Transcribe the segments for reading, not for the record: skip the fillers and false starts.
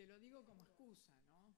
te lo digo como excusa, ¿no?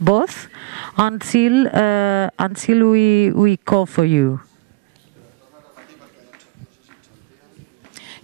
Both until we call for you.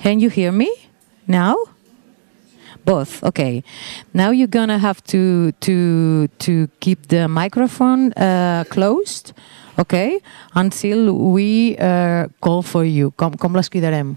Can you hear me now? Both. Okay. Now you're gonna have to keep the microphone closed, okay? Until we call for you. Com les cridarem?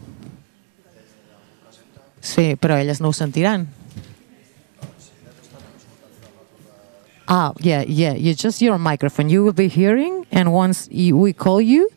Sí, però elles no ho sentiran. Yeah. You just your microphone. You will be hearing, and once we call you,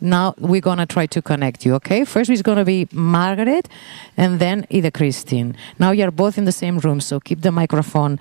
now we're gonna try to connect you. Okay. First, it's gonna be Margaret, and then Ida Christine. Now you're both in the same room, so keep the microphone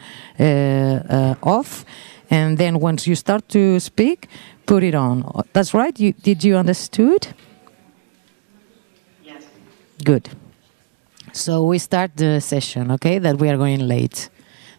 off, and then once you start to speak, put it on. That's right. Did you understood? Yes. Good. So we start the session. Okay. That we are going late.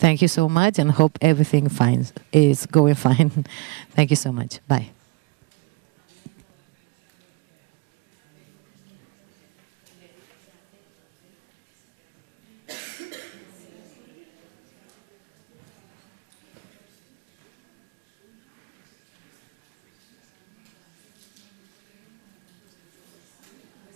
Thank you so much, and hope everything is going fine. Thank you so much. Bye.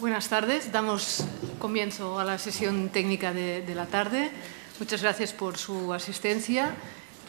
Buenas tardes. Damos comienzo a la sesión técnica de la tarde. Muchas gracias por su asistencia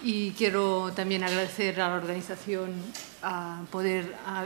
y quiero también agradecer a la organización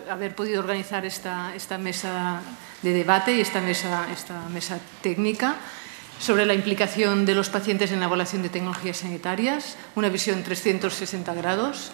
haber podido organizar esta mesa de debate y esta mesa técnica sobre la implicación de los pacientes en la evaluación de tecnologías sanitarias, una visión 360 grados.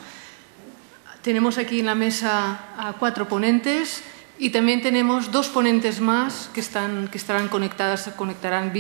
Tenemos aquí en la mesa a 4 ponentes y también tenemos 2 ponentes más que estarán conectarán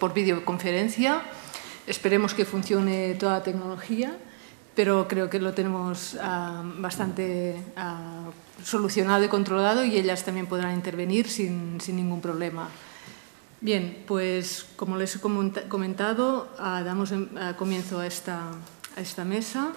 por videoconferencia. Esperemos que funcione toda la tecnología, pero creo que lo tenemos bastante solucionado y controlado y ellas también podrán intervenir sin ningún problema. Bien, pues como les he comentado, damos comienzo a esta mesa.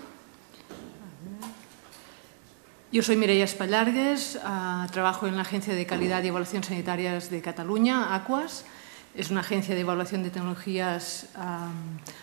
Yo soy Mireia Espallargues, trabajo en la Agencia de Calidad y Evaluación Sanitarias de Cataluña, AQUAS. Es una agencia de evaluación de tecnologías,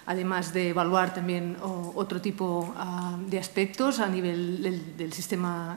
además de evaluar también otro tipo de aspectos a nivel del sistema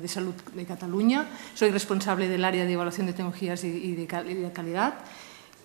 de salud de Cataluña. Soy responsable del área de evaluación de tecnologías y de calidad.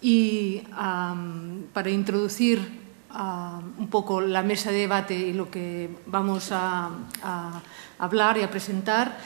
Y para introducir un poco la mesa de debate y lo que vamos a hablar y a presentar,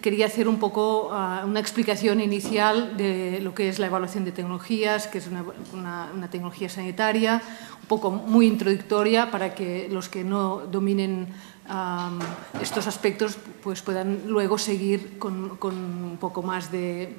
quería hacer un poco una explicación inicial de lo que es la evaluación de tecnologías, que es una tecnología sanitaria, un poco muy introductoria para que los que no dominen estos aspectos pues puedan luego seguir con un poco más de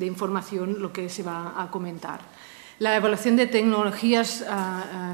información lo que se va a comentar. La evaluación de tecnologías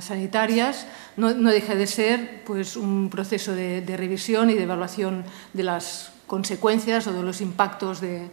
sanitarias no deja de ser pues, un proceso de revisión y de evaluación de las consecuencias o de los impactos de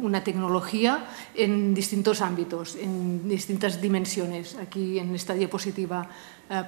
una tecnología en distintos ámbitos, en distintas dimensiones. Aquí en esta diapositiva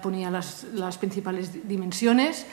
ponía las principales dimensiones,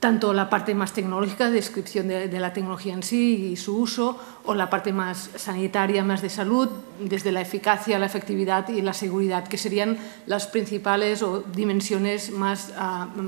tanto la parte más tecnológica, descripción de la tecnología en sí y su uso, o la parte más sanitaria, más de salud, desde la eficacia, la efectividad y la seguridad, que serían las principales dimensiones más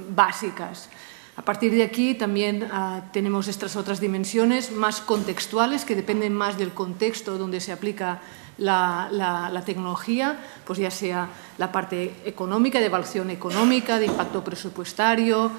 básicas. A partir de aquí también tenemos estas otras dimensiones más contextuales, que dependen más del contexto donde se aplica la tecnología, pues ya sea la parte económica, de evaluación económica, de impacto presupuestario,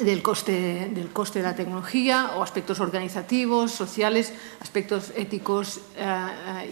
del coste de la tecnología o aspectos organizativos, sociales, aspectos éticos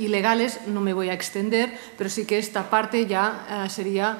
y legales. No me voy a extender, pero sí que esta parte ya sería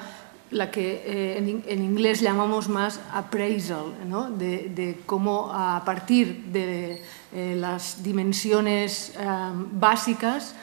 la que en inglés llamamos más appraisal, ¿no? de cómo a partir de las dimensiones básicas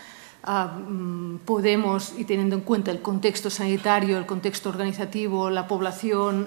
podemos, y teniendo en cuenta el contexto sanitario, el contexto organizativo, la población,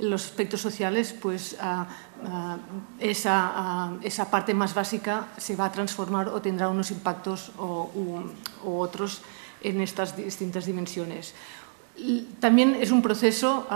los aspectos sociales, pues esa parte más básica se va a transformar o tendrá unos impactos u otros en estas distintas dimensiones. También es un proceso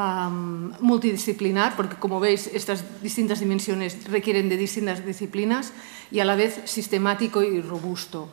multidisciplinar, porque como veis, estas distintas dimensiones requieren de distintas disciplinas y a la vez sistemático y robusto.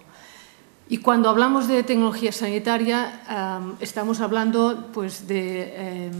Y cuando hablamos de tecnología sanitaria, estamos hablando pues, de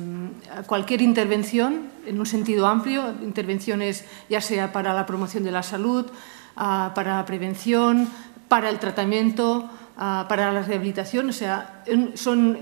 cualquier intervención en un sentido amplio, intervenciones ya sea para la promoción de la salud, para la prevención, para el tratamiento, para la rehabilitación, o sea, son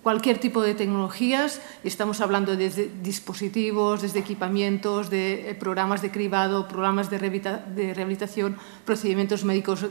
cualquier tipo de tecnologías, y estamos hablando desde dispositivos, desde equipamientos, de programas de cribado, programas de rehabilitación, procedimientos médicos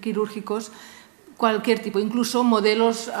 quirúrgicos, cualquier tipo, incluso modelos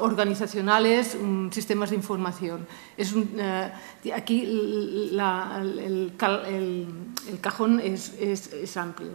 organizacionales, sistemas de información. Aquí el cajón es amplio.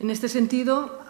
En este sentido,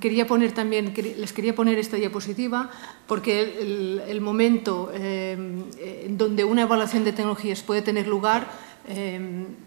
les quería poner esta diapositiva porque el momento en donde una evaluación de tecnologías puede tener lugar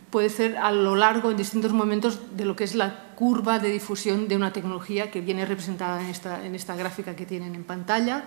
puede ser a lo largo, en distintos momentos, de lo que es la curva de difusión de una tecnología que viene representada en esta gráfica que tienen en pantalla,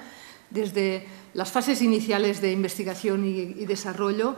desde las fases iniciales de investigación y desarrollo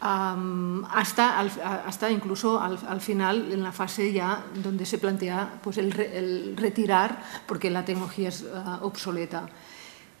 hasta incluso al final, en la fase ya donde se plantea pues, el retirar porque la tecnología es obsoleta.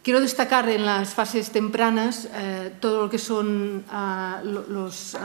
Quiero destacar en las fases tempranas todo lo que son los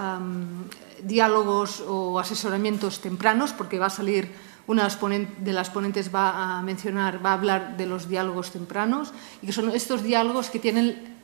diálogos o asesoramientos tempranos, porque va a salir Una de las ponentes va a hablar de los diálogos tempranos, y que son estos diálogos que tienen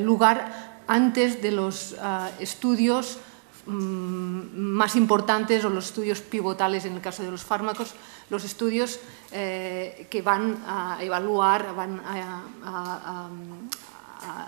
lugar antes de los estudios más importantes o los estudios pivotales en el caso de los fármacos, los estudios que van a evaluar, van a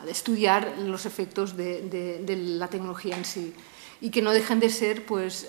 estudiar los efectos de la tecnología en sí, y que no dejan de ser pues,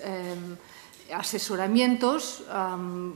asesoramientos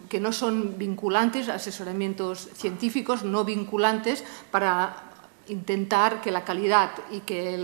que no son vinculantes, asesoramientos científicos no vinculantes para intentar que la calidad y que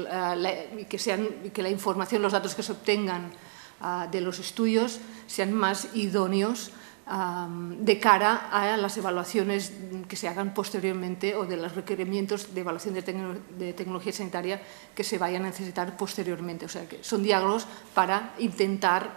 la información, los datos que se obtengan de los estudios sean más idóneos de cara a las evaluaciones que se hagan posteriormente o de los requerimientos de evaluación de tecnología sanitaria que se vayan a necesitar posteriormente. O sea, que son diálogos para intentar,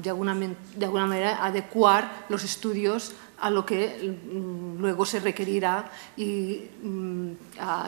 de alguna manera, adecuar los estudios a lo que luego se requerirá y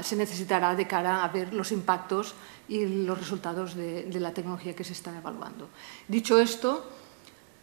se necesitará de cara a ver los impactos y los resultados de la tecnología que se está evaluando. Dicho esto,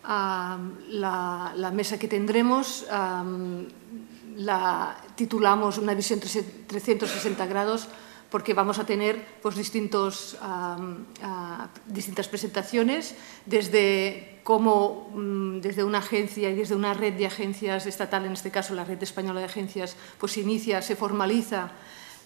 la mesa que tendremos la titulamos Una visión 360 grados porque vamos a tener pues, distintas presentaciones desde cómo desde una agencia y desde una red de agencias estatal, en este caso la Red Española de Agencias, pues se inicia, se formaliza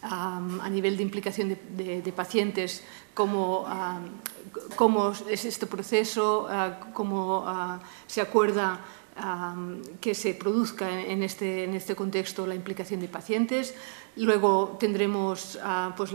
a nivel de implicación de pacientes, cómo es este proceso, cómo se acuerda que se produzca en este contexto la implicación de pacientes. Luego tendremos pues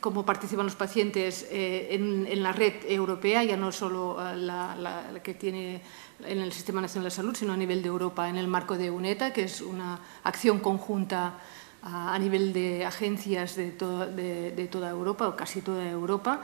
cómo participan los pacientes en la red europea, ya no solo la que tiene en el Sistema Nacional de Salud, sino a nivel de Europa en el marco de UNETA, que es una acción conjunta a nivel de agencias de toda Europa o casi toda Europa.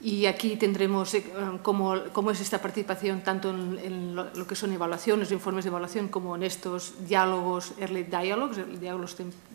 Y aquí tendremos cómo es esta participación tanto en lo que son evaluaciones, informes de evaluación, como en estos diálogos, early dialogues,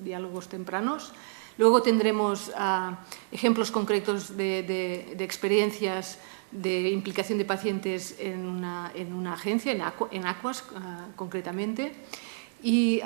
diálogos tempranos. Luego tendremos ejemplos concretos de experiencias de implicación de pacientes en una agencia, en Aquas concretamente. Y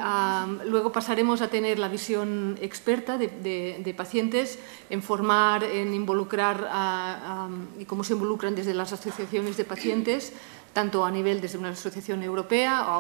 luego pasaremos a tener la visión experta de pacientes en formar, en involucrar y cómo se involucran desde las asociaciones de pacientes, tanto a nivel desde una asociación europea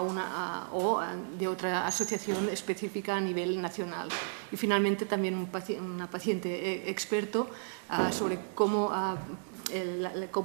o de otra asociación específica a nivel nacional. Y finalmente también una paciente experto sobre cómo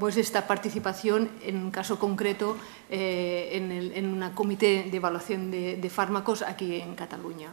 es esta participación en un caso concreto en un comité de evaluación de fármacos aquí en Cataluña.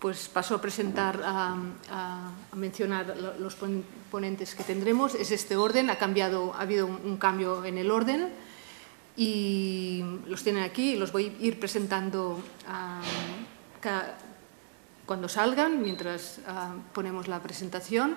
Pues paso a presentar, a mencionar los ponentes que tendremos. Es este orden, ha habido un cambio en el orden y los tienen aquí y los voy a ir presentando cuando salgan, mientras ponemos la presentación.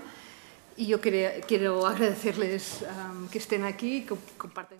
Y yo quiero agradecerles que estén aquí, que compartan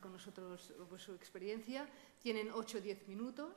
con nosotros su experiencia. Tienen 8 o 10 minutos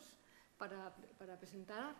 para presentar.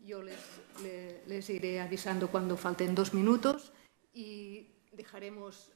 Yo les iré avisando cuando falten 2 minutos y dejaremos,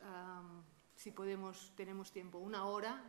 si podemos, tenemos tiempo, 1 hora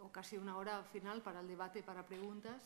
o casi 1 hora al final para el debate, para preguntas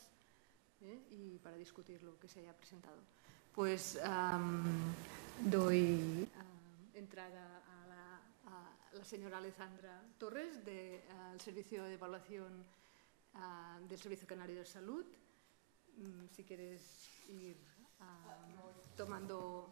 y para discutir lo que se haya presentado. Pues doy entrada a la señora Alejandra Torres del Servicio de Evaluación del Servicio Canario de Salud. Si quieres ir tomando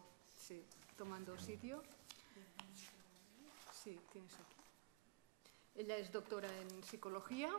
sitio. Sí, tienes aquí. Ella es doctora en psicología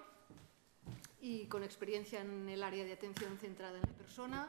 y con experiencia en el área de atención centrada en la persona,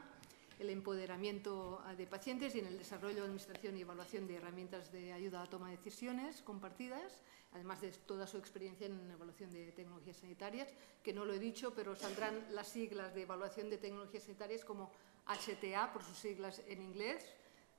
el empoderamiento de pacientes y en el desarrollo, administración y evaluación de herramientas de ayuda a toma de decisiones compartidas, además de toda su experiencia en evaluación de tecnologías sanitarias, que no lo he dicho, pero saldrán las siglas de evaluación de tecnologías sanitarias como HTA, por sus siglas en inglés,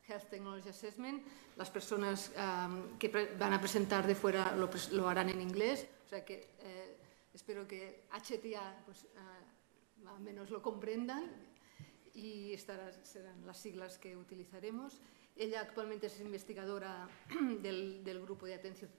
Health Technology Assessment. Las personas que van a presentar de fuera lo harán en inglés, o sea que espero que HTA pues, al menos lo comprendan. Y estas serán las siglas que utilizaremos. Ella actualmente es investigadora del Grupo de Atención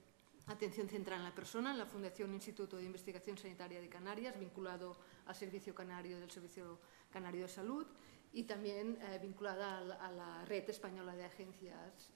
atención centrada en la persona, en la Fundación Instituto de Investigación Sanitaria de Canarias, vinculado al Servicio Canario del Servicio Canario de Salud, y también vinculada a la Red Española de Agencias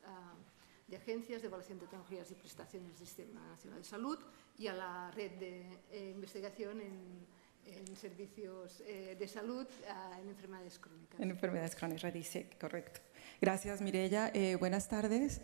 de Evaluación de Tecnologías y Prestaciones del Sistema Nacional de Salud, y a la Red de Investigación en Servicios de Salud en enfermedades crónicas. En enfermedades crónicas, dice, correcto. Gracias, Mireia. Buenas tardes.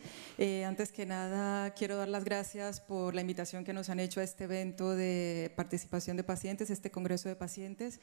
Antes que nada, quiero dar las gracias por la invitación que nos han hecho a este evento de participación de pacientes, este Congreso de Pacientes.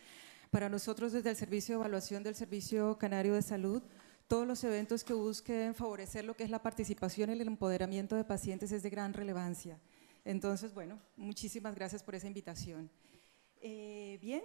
Para nosotros, desde el Servicio de Evaluación del Servicio Canario de Salud, todos los eventos que busquen favorecer lo que es la participación y el empoderamiento de pacientes es de gran relevancia. Entonces, bueno, muchísimas gracias por esa invitación. Bien,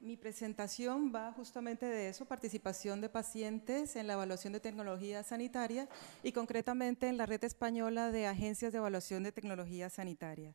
mi presentación va justamente de eso, participación de pacientes en la evaluación de tecnología sanitaria y concretamente en la Red Española de Agencias de Evaluación de Tecnología Sanitaria.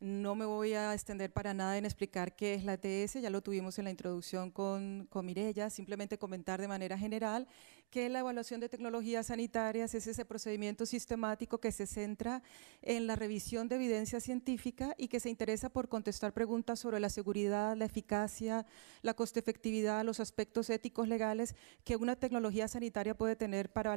No me voy a extender para nada en explicar qué es la ETS, ya lo tuvimos en la introducción con Mireia, simplemente comentar de manera general que la evaluación de tecnologías sanitarias es ese procedimiento sistemático que se centra en la revisión de evidencia científica y que se interesa por contestar preguntas sobre la seguridad, la eficacia, la coste-efectividad, los aspectos éticos legales que una tecnología sanitaria puede tener para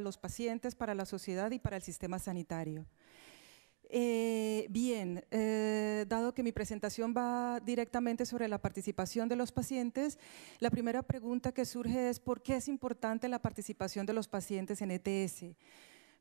los pacientes, para la sociedad y para el sistema sanitario. Bien, dado que mi presentación va directamente sobre la participación de los pacientes, la primera pregunta que surge es ¿por qué es importante la participación de los pacientes en ETS?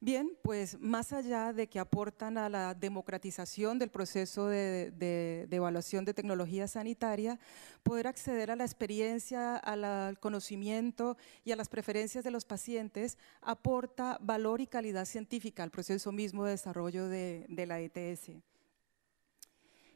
Bien, pues más allá de que aportan a la democratización del proceso de evaluación de tecnología sanitaria, poder acceder a la experiencia, al conocimiento y a las preferencias de los pacientes aporta valor y calidad científica al proceso mismo de desarrollo de la ETS.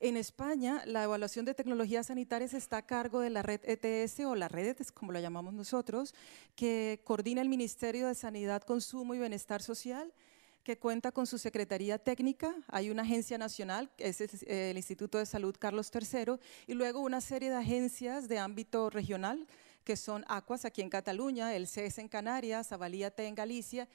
En España, la evaluación de tecnologías sanitarias está a cargo de la red ETS o la red, como la llamamos nosotros, que coordina el Ministerio de Sanidad, Consumo y Bienestar Social, que cuenta con su Secretaría Técnica, hay una agencia nacional, que es el Instituto de Salud Carlos III, y luego una serie de agencias de ámbito regional, que son Aquas aquí en Cataluña, el CES en Canarias, Avaliate en Galicia,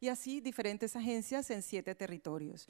y así diferentes agencias en 7 territorios.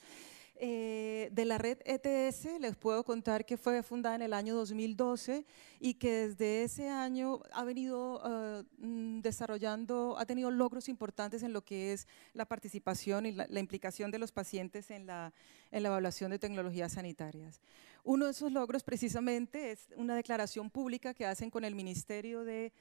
De la red ETS les puedo contar que fue fundada en el año 2012 y que desde ese año ha venido desarrollando, ha tenido logros importantes en lo que es la participación y la implicación de los pacientes en la evaluación de tecnologías sanitarias. Uno de esos logros precisamente es una declaración pública que hacen con el Ministerio de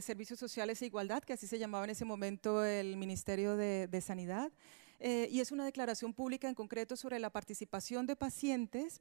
Servicios Sociales e Igualdad, que así se llamaba en ese momento el Ministerio de Sanidad, y es una declaración pública en concreto sobre la participación de pacientes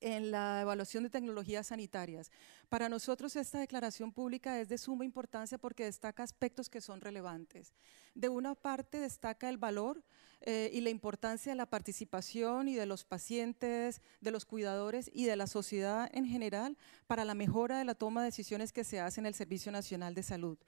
en la evaluación de tecnologías sanitarias. Para nosotros esta declaración pública es de suma importancia porque destaca aspectos que son relevantes. De una parte destaca el valor y la importancia de la participación y de los pacientes, de los cuidadores y de la sociedad en general para la mejora de la toma de decisiones que se hace en el Servicio Nacional de Salud,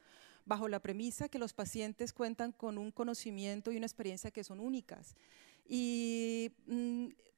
bajo la premisa que los pacientes cuentan con un conocimiento y una experiencia que son únicas. Y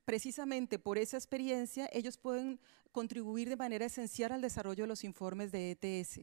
precisamente por esa experiencia ellos pueden contribuir de manera esencial al desarrollo de los informes de ETS.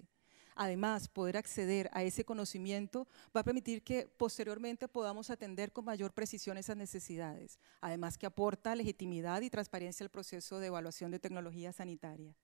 Además, poder acceder a ese conocimiento va a permitir que posteriormente podamos atender con mayor precisión esas necesidades, además que aporta legitimidad y transparencia al proceso de evaluación de tecnología sanitaria.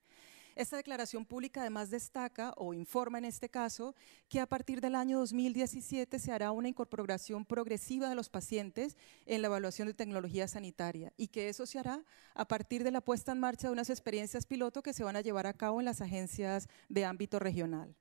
Esta declaración pública además destaca o informa en este caso que a partir del año 2017 se hará una incorporación progresiva de los pacientes en la evaluación de tecnología sanitaria y que eso se hará a partir de la puesta en marcha de unas experiencias piloto que se van a llevar a cabo en las agencias de ámbito regional.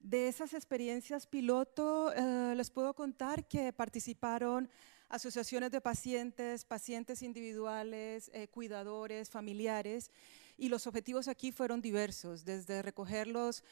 De esas experiencias piloto les puedo contar que participaron asociaciones de pacientes, pacientes individuales, cuidadores, familiares, y los objetivos aquí fueron diversos, desde recoger los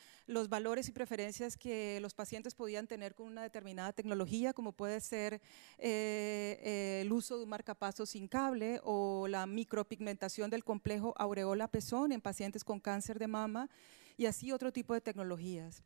valores y preferencias que los pacientes podían tener con una determinada tecnología, como puede ser el uso de un marcapasos sin cable o la micropigmentación del complejo aureola-pezón en pacientes con cáncer de mama, y así otro tipo de tecnologías.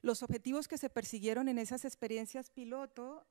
Los objetivos que se persiguieron en esas experiencias piloto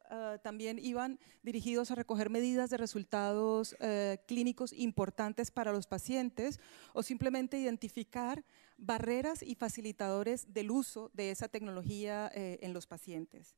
también iban dirigidos a recoger medidas de resultados clínicos importantes para los pacientes o simplemente identificar barreras y facilitadores del uso de esa tecnología en los pacientes.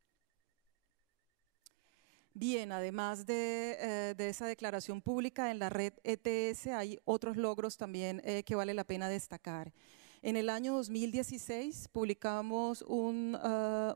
Bien, además de esa declaración pública en la red ETS, hay otros logros también que vale la pena destacar. En el año 2016 publicamos un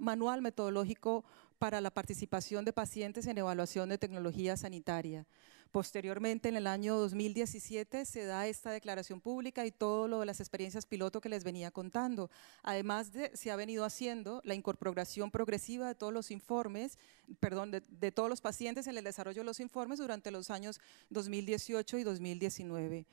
manual metodológico para la participación de pacientes en evaluación de tecnología sanitaria. Posteriormente, en el año 2017, se da esta declaración pública y todo lo de las experiencias piloto que les venía contando. Además, se ha venido haciendo la incorporación progresiva de todos los informes, perdón, de todos los pacientes en el desarrollo de los informes durante los años 2018 y 2019.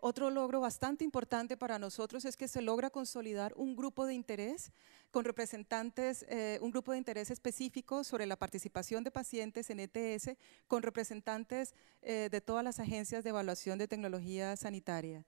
Otro logro bastante importante para nosotros es que se logra consolidar un grupo de interés con representantes, un grupo de interés específico sobre la participación de pacientes en ETS con representantes de todas las agencias de evaluación de tecnología sanitaria.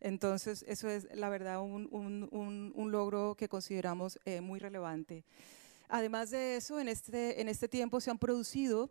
Entonces, eso es la verdad un logro que consideramos muy relevante. Además de eso, en este tiempo se han producido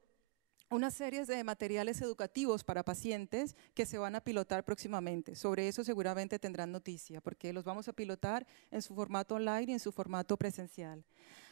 una serie de materiales educativos para pacientes que se van a pilotar próximamente. Sobre eso seguramente tendrán noticia, porque los vamos a pilotar en su formato online y en su formato presencial.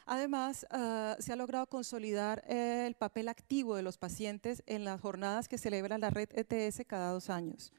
Además, se ha logrado consolidar el papel activo de los pacientes en las jornadas que celebra la red ETS cada 2 años.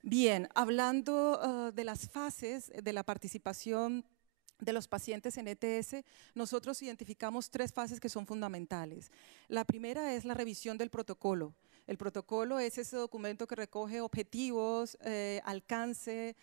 Bien, hablando de las fases de la participación de los pacientes en ETS, nosotros identificamos 3 fases que son fundamentales. La primera es la revisión del protocolo. El protocolo es ese documento que recoge objetivos, alcance,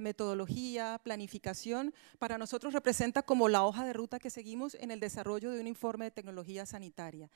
metodología, planificación. Para nosotros representa como la hoja de ruta que seguimos en el desarrollo de un informe de tecnología sanitaria.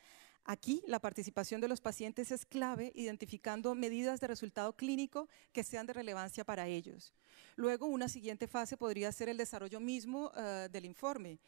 Aquí la participación de los pacientes es clave, identificando medidas de resultado clínico que sean de relevancia para ellos. Luego, una siguiente fase podría ser el desarrollo mismo del informe,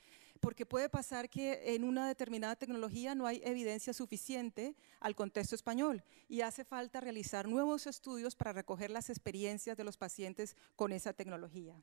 porque puede pasar que en una determinada tecnología no hay evidencia suficiente al contexto español y hace falta realizar nuevos estudios para recoger las experiencias de los pacientes con esa tecnología.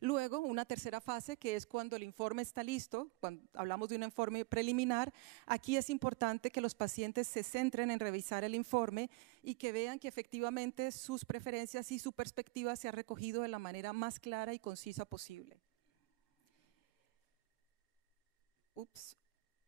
Luego, una tercera fase, que es cuando el informe está listo, cuando hablamos de un informe preliminar, aquí es importante que los pacientes se centren en revisar el informe y que vean que efectivamente sus preferencias y su perspectiva se ha recogido de la manera más clara y concisa posible.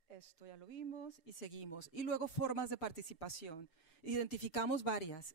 Esto ya lo vimos y seguimos. Y luego formas de participación. Identificamos varias.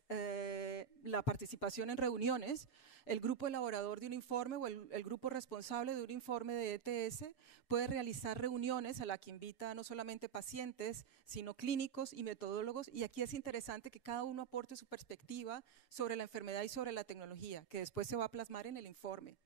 La participación en reuniones, el grupo elaborador de un informe o el grupo responsable de un informe de ETS puede realizar reuniones a la que invita no solamente pacientes, sino clínicos y metodólogos. Y aquí es interesante que cada uno aporte su perspectiva sobre la enfermedad y sobre la tecnología, que después se va a plasmar en el informe.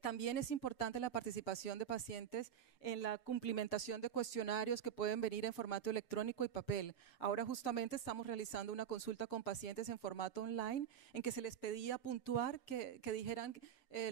También es importante la participación de pacientes en la cumplimentación de cuestionarios que pueden venir en formato electrónico y papel. Ahora justamente estamos realizando una consulta con pacientes en formato online en que se les pedía puntuar que dijeran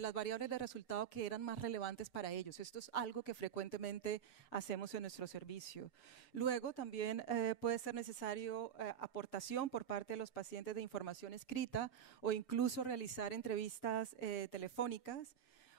las variables de resultado que eran más relevantes para ellos. Esto es algo que frecuentemente hacemos en nuestro servicio. Luego también puede ser necesario aportación por parte de los pacientes de información escrita o incluso realizar entrevistas telefónicas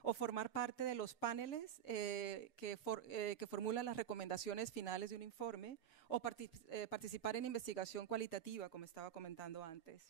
o formar parte de los paneles que formulan las recomendaciones finales de un informe o participar en investigación cualitativa, como estaba comentando antes.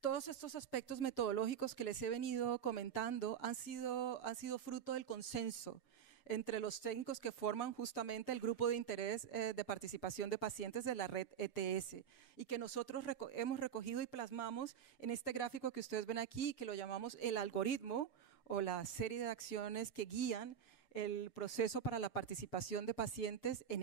Todos estos aspectos metodológicos que les he venido comentando han sido fruto del consenso entre los técnicos que forman justamente el grupo de interés de participación de pacientes de la red ETS y que nosotros hemos recogido y plasmamos en este gráfico que ustedes ven aquí, que lo llamamos el algoritmo o la serie de acciones que guían el proceso para la participación de pacientes en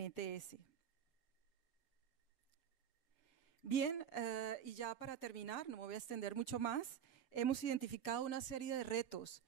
ETS. Bien, y ya para terminar, no me voy a extender mucho más, hemos identificado una serie de retos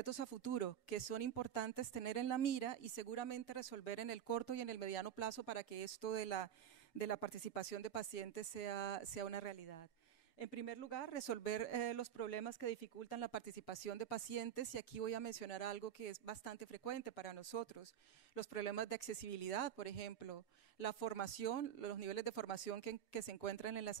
a futuro que son importantes tener en la mira y seguramente resolver en el corto y en el mediano plazo para que esto de la participación de pacientes sea una realidad. En primer lugar, resolver los problemas que dificultan la participación de pacientes, y aquí voy a mencionar algo que es bastante frecuente para nosotros, los problemas de accesibilidad, por ejemplo, la formación, los niveles de formación que se encuentran en las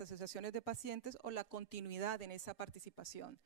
asociaciones de pacientes o la continuidad en esa participación.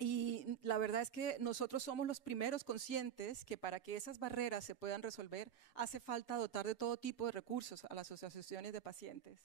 Y la verdad es que nosotros somos los primeros conscientes que para que esas barreras se puedan resolver hace falta dotar de todo tipo de recursos a las asociaciones de pacientes.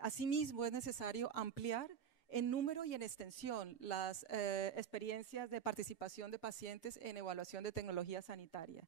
Asimismo, es necesario ampliar En número y en extensión, las experiencias de participación de pacientes en evaluación de tecnología sanitaria.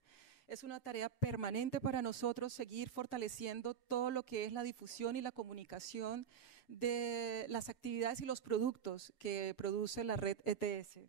Es una tarea permanente para nosotros seguir fortaleciendo todo lo que es la difusión y la comunicación de las actividades y los productos que produce la red ETS.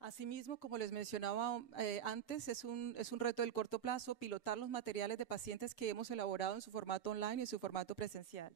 Asimismo, como les mencionaba antes, es un reto del corto plazo pilotar los materiales de pacientes que hemos elaborado en su formato online y en su formato presencial.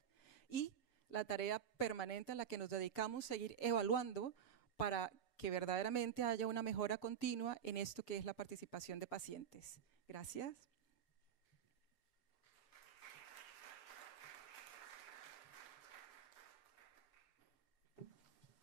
Y la tarea permanente a la que nos dedicamos, seguir evaluando para que verdaderamente haya una mejora continua en esto que es la participación de pacientes. Gracias.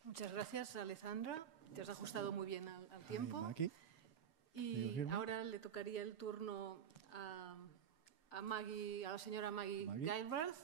Muchas gracias, Alejandra. Te has ajustado muy bien al tiempo. Hi, y ahora le tocaría el turno a Maggie, a la señora Maggie Guilbert.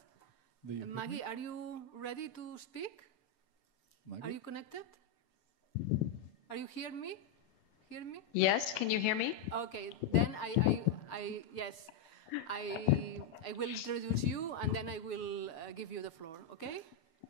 Maggie, are you ready to speak? Maggie? Are you connected? Are you hear me? Yes, can you hear me? Okay, then yes, I will introduce you and then I will give you the floor, okay?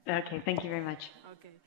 Okay, thank you very much. Okay.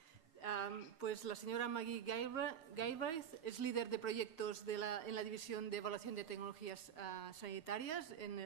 Pues la señora Maggie Galbraith es líder de proyectos en la División de Evaluación de Tecnologías Sanitarias en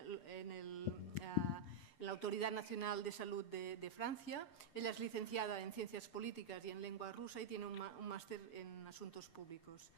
la Autoridad Nacional de Salud de Francia. Ella es licenciada en Ciencias Políticas y en Lengua Rusa y tiene un máster en Asuntos Públicos.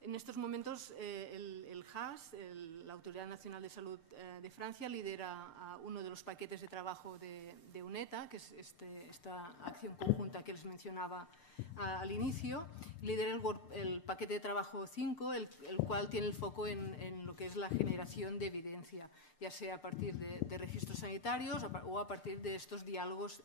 En estos momentos, el HAS, la Autoridad Nacional de Salud de Francia, lidera uno de los paquetes de trabajo de UNETA, que es esta acción conjunta que les mencionaba al inicio. Lidera el paquete de trabajo 5, el cual tiene el foco en lo que es la generación de evidencia, ya sea a partir de registros sanitarios o a partir de estos diálogos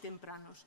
tempranos.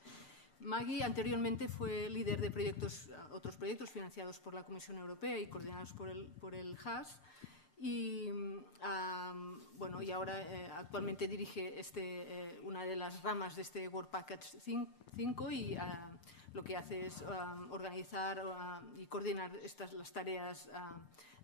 Maggie anteriormente fue líder de otros proyectos financiados por la Comisión Europea y coordinados por el HAS y ahora actualmente dirige una de las ramas de este Work Package 5 y lo que hace es organizar y coordinar las tareas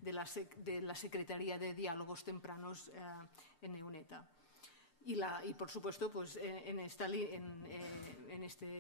de la Secretaría de Diálogos Tempranos en EUNETA. Y por supuesto, pues, en este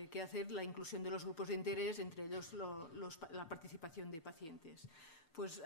quehacer, la inclusión de los grupos de interés, entre ellos la participación de pacientes. Pues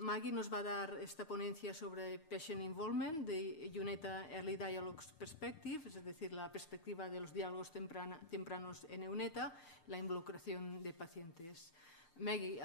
Maggie nos va a dar esta ponencia sobre Patient Involvement de UNETA Early Dialogues Perspective, es decir, la perspectiva de los diálogos tempranos en UNETA, la involucración de pacientes. Maggie,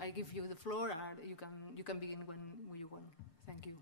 I give you the floor, or you can begin when you want. Thank you.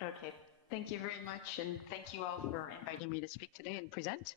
Okay. Thank you very much, and thank you all for inviting me to speak today and present.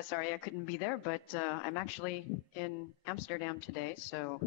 Sorry I couldn't be there, but I'm actually in Amsterdam today. So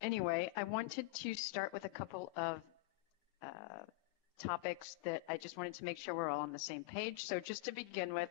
anyway, I wanted to start with a couple of topics that I just wanted to make sure we're all on the same page. So just to begin with,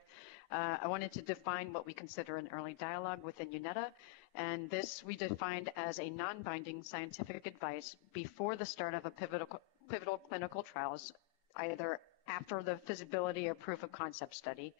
I wanted to define what we consider an early dialogue within UNETA, and this we defined as a non-binding scientific advice before the start of a pivotal clinical trials, either after the feasibility or proof of concept study,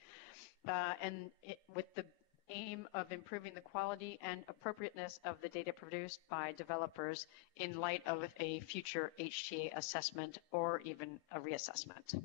with the aim of improving the quality and appropriateness of the data produced by developers in light of a future HTA assessment or even a reassessment.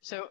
So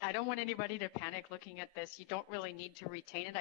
I don't want anybody to panic looking at this. You don't really need to retain it.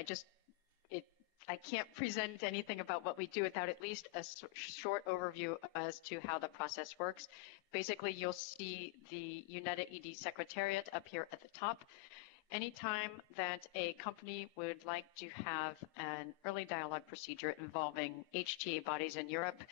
I can't present anything about what we do without at least a short overview as to how the process works. Basically, you'll see the UNETA ED Secretariat up here at the top. Anytime that a company would like to have an early dialogue procedure involving HTA bodies in Europe,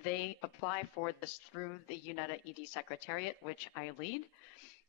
they apply for this through the UNETA ED Secretariat, which I lead.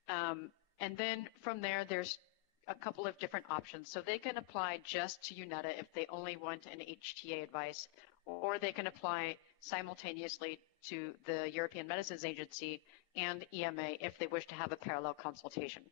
And then from there, there's a couple of different options. So they can apply just to UNETA if they only want an HTA advice, or they can apply simultaneously to the European Medicines Agency and EMA if they wish to have a parallel consultation.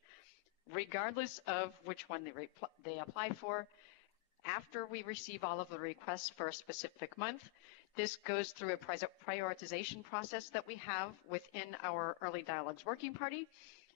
Regardless of which one they apply for, after we receive all of the requests for a specific month, this goes through a prioritization process that we have within our Early Dialogues Working Party.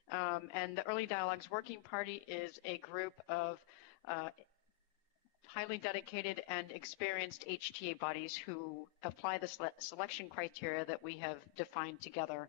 And the Early Dialogues Working Party is a group of highly dedicated and experienced HTA bodies who apply the selection criteria that we have defined together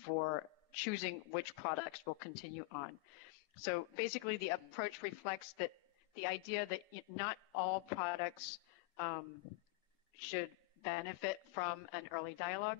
for choosing which products will continue on. So basically, the approach reflects that the idea that not all products should benefit from an early dialogue.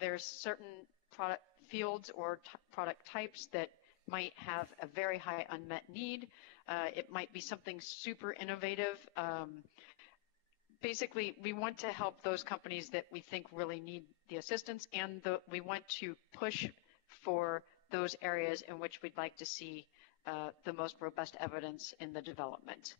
There's certain product fields or product types that might have a very high unmet need. It might be something super innovative. Basically, we want to help those companies that we think really need the assistance, and we want to push for those areas in which we'd like to see the most robust evidence in the development.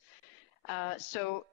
So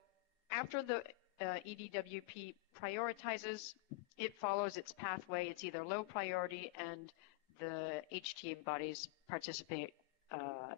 after the EDWP prioritizes, it follows its pathway. It's either low priority and the HTA bodies participate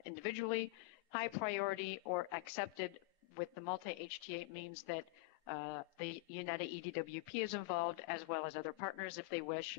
individually. High priority or accepted with the multi-HTA means that the UNEDA EDWP is involved, as well as other partners if they wish.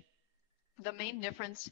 The main difference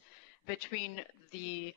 between the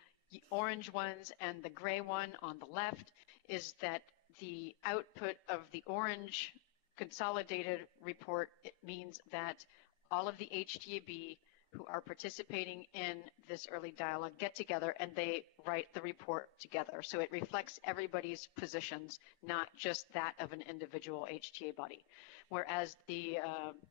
orange ones and the gray one on the left is that the output of the orange consolidated report, it means that all of the HTAB who are participating in this early dialogue get together and they write the report together. So it reflects everybody's positions, not just that of an individual HTA body. Whereas the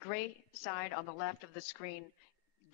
gray side on the left of the screen,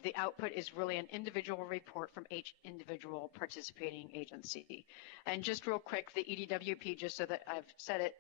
the output is really an individual report from each individual participating agency. And just real quick, the EDWP, just so that I've said it,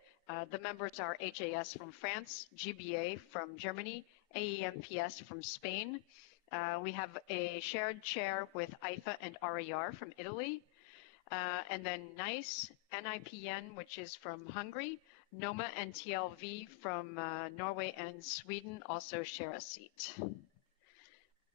the members are HAS from France, GBA from Germany, AEMPS from Spain. We have a shared chair with IFA and RER from Italy. And then NICE, NIPN, which is from Hungary, NOMA and TLV from Norway and Sweden also share a seat.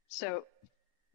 So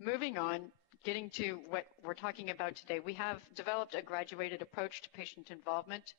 moving on, getting to what we're talking about today, we have developed a graduated approach to patient involvement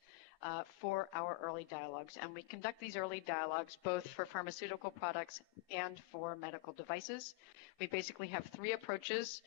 for our early dialogues. And we conduct these early dialogues both for pharmaceutical products and for medical devices. We basically have three approaches,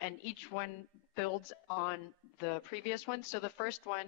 and each one builds on the previous one. So the first one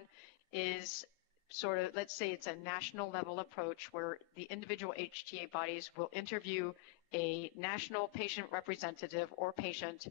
is sort of, let's say it's a national level approach where the individual HTA bodies will interview a national patient representative or patient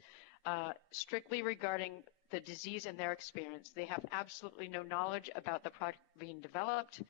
strictly regarding the disease and their experience. They have absolutely no knowledge about the product being developed.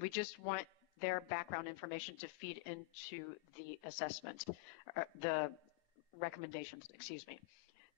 We just want their background information to feed into the assessment, the recommendations, excuse me.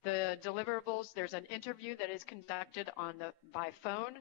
The deliverables, there's an interview that is conducted by phone.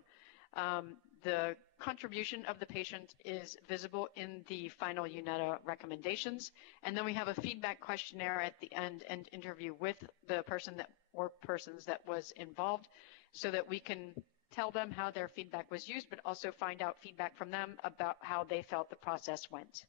The contribution of the patient is visible in the final UNEDA recommendations. And then we have a feedback questionnaire at the end and interview with the person that or persons that was involved so that we can tell them how their feedback was used, but also find out feedback from them about how they felt the process went.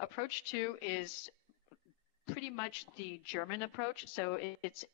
Approach 2 is pretty much the German approach. So it's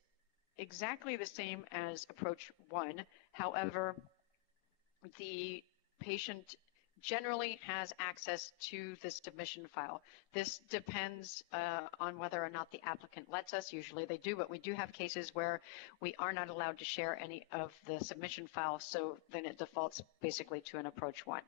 exactly the same as approach 1. However, the patient generally has access to the submission file. This depends on whether or not the applicant lets us. Usually they do, but we do have cases where we are not allowed to share any of the submission file, so then it defaults basically to an approach 1.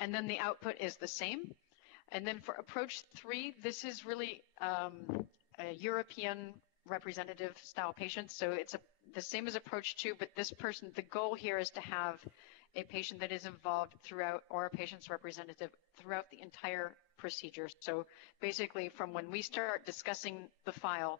And then the output is the same. And then for approach 3, this is really a European representative style patient, so it's the same as approach 2, but this person, the goal here is to have a patient that is involved throughout, or a patient's representative throughout the entire procedure. So basically from when we start discussing the file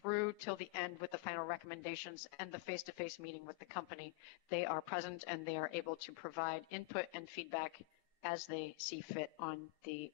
through till the end with the final recommendations and the face-to-face meeting with the company, they are present and they are able to provide input and feedback as they see fit on the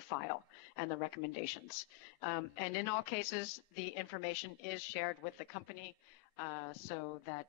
file and the recommendations. And in all cases, the information is shared with the company so that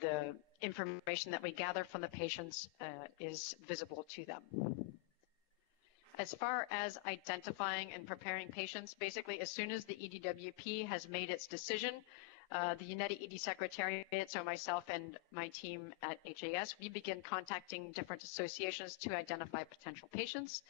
the information that we gather from the patients is visible to them. As far as identifying and preparing patients, basically as soon as the EDWP has made its decision, the UNEDA ED Secretariat, so myself and my team at HAS, we begin contacting different associations to identify potential patients.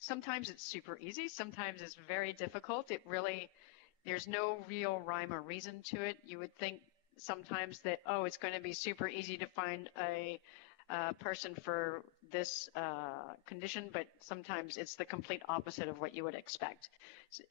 Sometimes it's super easy, sometimes it's very difficult. There's no real rhyme or reason to it. You would think sometimes that, oh, it's going to be super easy to find a person for this condition, but sometimes it's the complete opposite of what you would expect.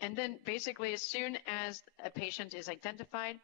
And then basically, as soon as a patient is identified,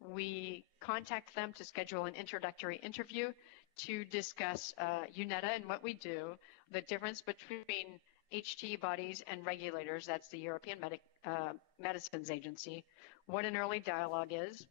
we contact them to schedule an introductory interview to discuss EUnetHTA and what we do, the difference between HT bodies and regulators, that's the European Medicines Agency, what an early dialogue is,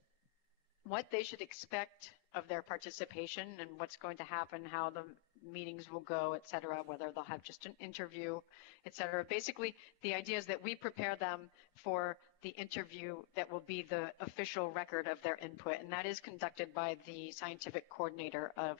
what they should expect of their participation and what's going to happen, how the meetings will go, et cetera, whether they'll have just an interview, et cetera. Basically, the idea is that we prepare them for the interview that will be the official record of their input, and that is conducted by the scientific coordinator of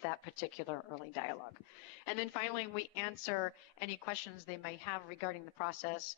that particular early dialogue. And then finally, we answer any questions they may have regarding the process,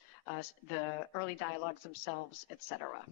the early dialogues themselves, et cetera.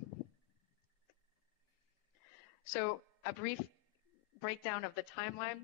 So a brief breakdown of the timeline.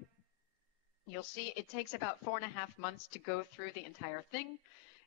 You'll see it takes about 4.5 months to go through the entire thing.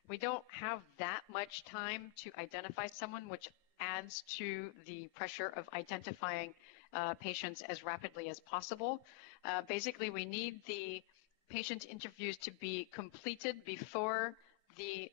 We don't have that much time to identify someone, which adds to the pressure of identifying patients as rapidly as possible. Basically, we need the patient interviews to be completed before the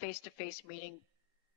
face-to-face meeting,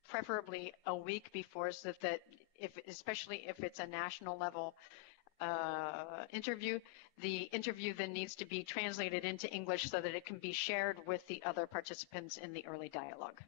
preferably a week before, so that especially if it's a national level interview, the interview then needs to be translated into English so that it can be shared with the other participants in the early dialogue.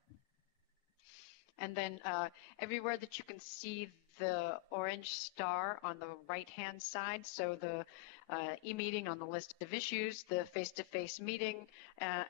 And then everywhere that you can see the orange star on the right-hand side, so the e-meeting on the list of issues, the face-to-face meeting,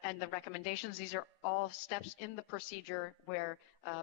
and the recommendations, these are all steps in the procedure where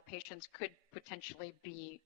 patients could potentially be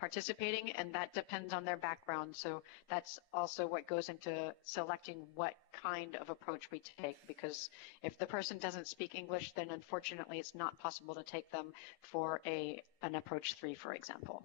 participating, and that depends on their background. So that's also what goes into selecting what kind of approach we take, because if the person doesn't speak English, then unfortunately it's not possible to take them for an approach 3, for example.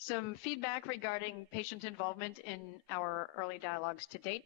Some feedback regarding patient involvement in our early dialogues to date.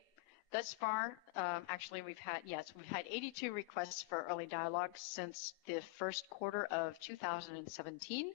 Thus far, actually, we've had 82 requests for early dialogues since the first quarter of 2017.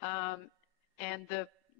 And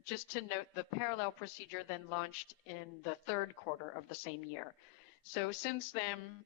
just to note, the parallel procedure then launched in the third quarter of the same year. So since then,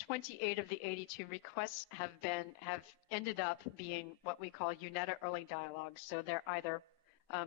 28 of the 82 requests have ended up being what we call EUnetHTA early dialogues. So they're either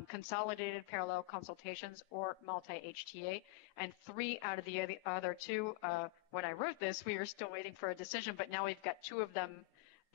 consolidated parallel consultations or multi-HTA, and 3 out of the other 2, when I wrote this, we were still waiting for a decision, but now we've got 2 of them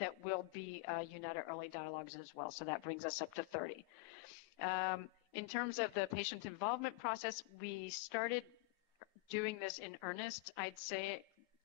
that will be EUnetHTA early dialogues as well, so that brings us up to 30. In terms of the patient involvement process, we started doing this in earnest, I'd say,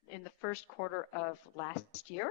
in the first quarter of last year.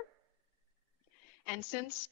And since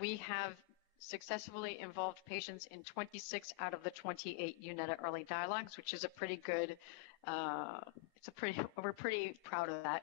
we have successfully involved patients in 26 out of the 28 EUnetHTA early dialogues, which is a pretty good, we're pretty proud of that.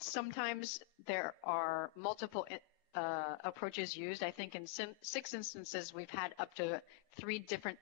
Sometimes there are multiple approaches used. I think in 6 instances, we've had up to 3 different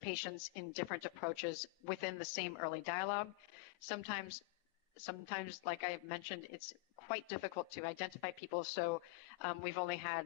patients in different approaches within the same early dialogue. Sometimes, like I mentioned, it's quite difficult to identify people, so we've only had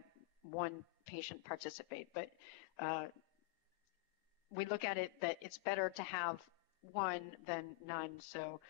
1 patient participate. But we look at it that it's better to have 1 than none. So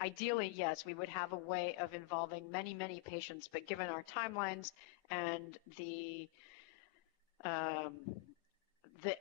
ideally, yes, we would have a way of involving many, many patients, but given our timelines and the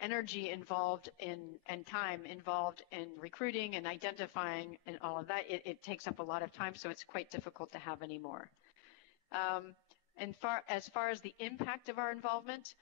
energy involved and time involved in recruiting and identifying and all of that, it takes up a lot of time, so it's quite difficult to have any more. And as far as the impact of our involvement,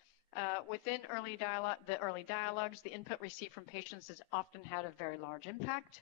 within the early dialogues, the input received from patients has often had a very large impact.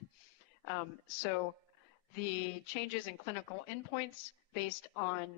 So the changes in clinical endpoints based on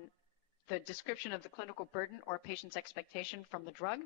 the description of the clinical burden or patient's expectation from the drug,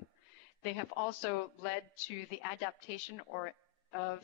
they have also led to the adaptation of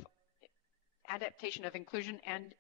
inclusion and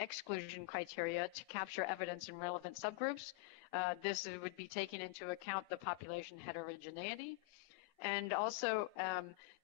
exclusion criteria to capture evidence in relevant subgroups. This would be taking into account the population heterogeneity. And also,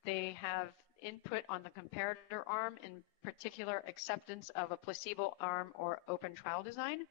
they have input on the comparator arm, in particular acceptance of a placebo arm or open trial design.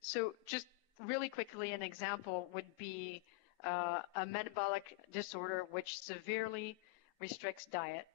So just really quickly, an example would be a metabolic disorder which severely restricts diet.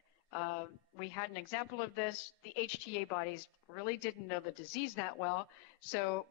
We had an example of this. The HTA bodies really didn't know the disease that well, so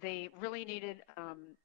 they really needed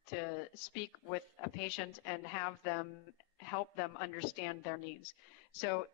to speak with a patient and have them help them understand their needs. So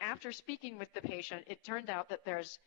after speaking with the patient, it turned out that there's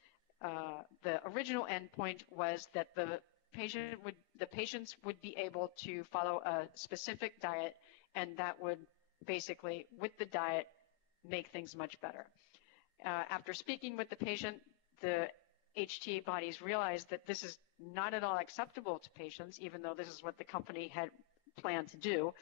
the original endpoint was that the patients would be able to follow a specific diet, and that would basically, with the diet, make things much better. After speaking with the patient, the HTA bodies realized that this is not at all acceptable to patients, even though this is what the company had planned to do,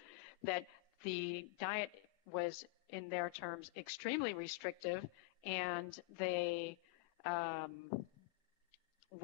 that the diet was, in their terms, extremely restrictive, and they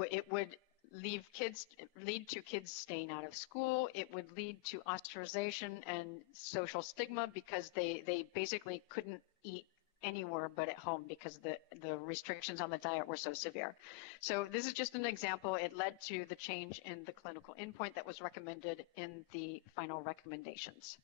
it would lead to kids staying out of school. It would lead to ostracization and social stigma because they basically couldn't eat anywhere but at home because the restrictions on the diet were so severe. So this is just an example. It led to the change in the clinical endpoint that was recommended in the final recommendations.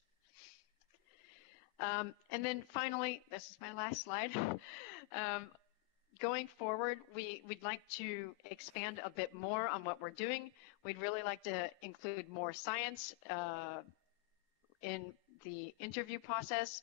And then finally, this is my last slide. Going forward, we'd like to expand a bit more on what we're doing. We'd really like to include more science in the interview process.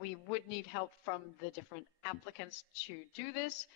We would need help from the different applicants to do this,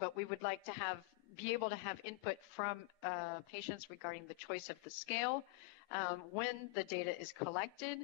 but we would like to be able to have input from patients regarding the choice of the scale, when the data is collected,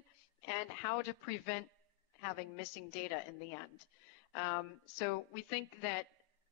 and how to prevent having missing data in the end. So we think that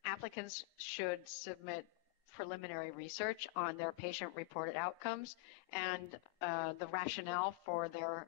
applicants should submit preliminary research on their patient-reported outcomes and the rationale for their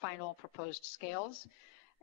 final proposed scales.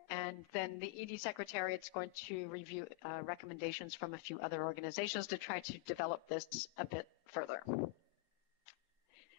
And then the ED Secretariat's going to review recommendations from a few other organizations to try to develop this a bit further.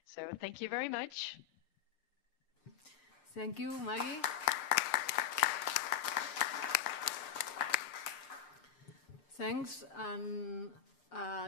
So thank you very much. Thank you, Maggie. Thanks. And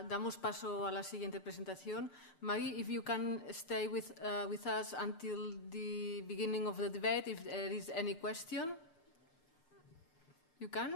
damos paso a la siguiente presentación. Maggie, if you can stay with us until the beginning of the debate, if there is any question. You can?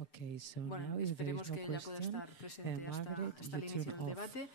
Okay, so Bueno, now if there is esperemos no que ella pueda question, estar presente Margaret, hasta el you inicio turn del off debate.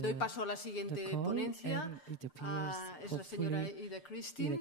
Doy paso a la siguiente the call, ponencia. and it appears, Es la señora hopefully, Ida Christine.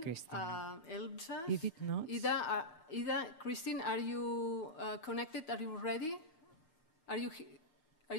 Elbsas. If it not, Ida, Christine, are you connected? Are you ready? Are you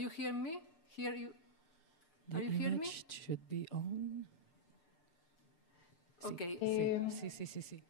hearing me? Are you hearing me? image should be on. Okay. Sí.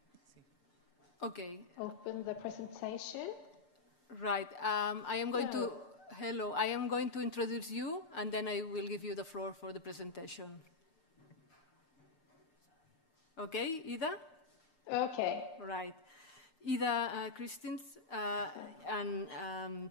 Okay. Open the presentation. Right. I am going to. Hello. I am going to introduce you, and then I will give you the floor for the presentation. Okay, Ida? Okay. Right. Ida Christins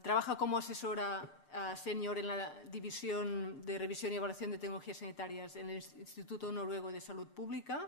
trabaja como asesora senior en la División de Revisión y Evaluación de Tecnologías Sanitarias en el Instituto Noruego de Salud Pública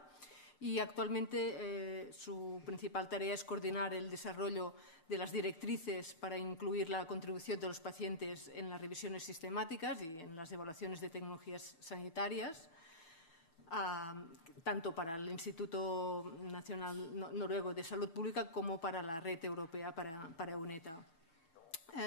y actualmente su principal tarea es coordinar el desarrollo de las directrices para incluir la contribución de los pacientes en las revisiones sistemáticas y en las evaluaciones de tecnologías sanitarias, tanto para el Instituto Nacional Noruego de Salud Pública como para la red europea, para EUNETA.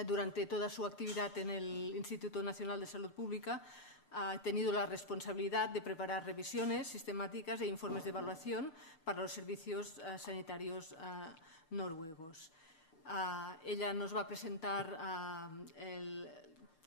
Durante toda su actividad en el Instituto Nacional de Salud Pública ha tenido la responsabilidad de preparar revisiones sistemáticas e informes de evaluación para los servicios sanitarios noruegos. Ella nos va a presentar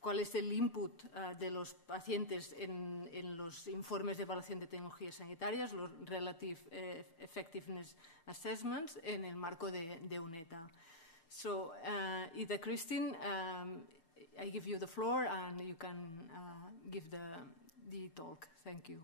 cuál es el input de los pacientes en los informes de evaluación de tecnologías sanitarias, los Relative Effectiveness Assessments, en el marco de EUNETA. So, Ida Christine, I give you the floor and you can give the talk. Thank you.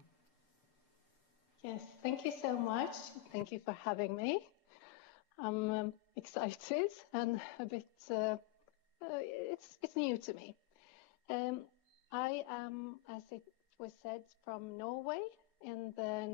Yes, thank you so much. Thank you for having me. I'm excited and a bit, it's new to me. I am, as it was said, from Norway in the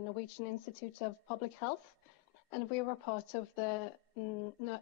Norwegian Institute of Public Health, and we were part of the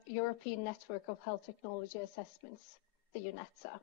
European Network of Health Technology Assessments, the EUNETA.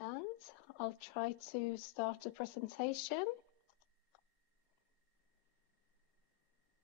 And I'll try to start the presentation.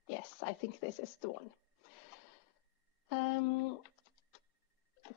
Yes, I think this is the one.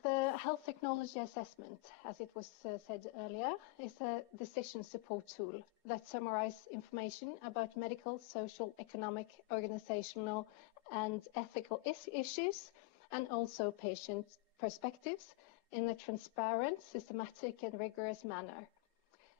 The health technology assessment, as it was said earlier, is a decision support tool that summarizes information about medical, social, economic, organizational, and ethical issues, and also patient perspectives in a transparent, systematic, and rigorous manner.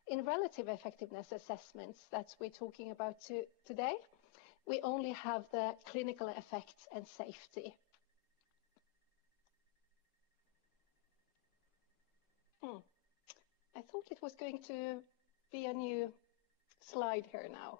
In relative effectiveness assessments that we're talking about today, we only have the clinical effects and safety. I thought it was going to be a new slide here now.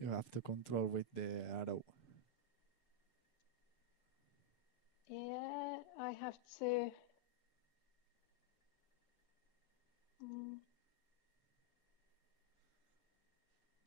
You have to control with the arrow. Yeah, I have to.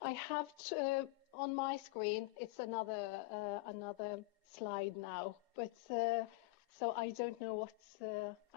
I have to, on my screen, it's another slide now, but so I don't know what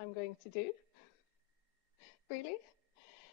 I'm going to do, really.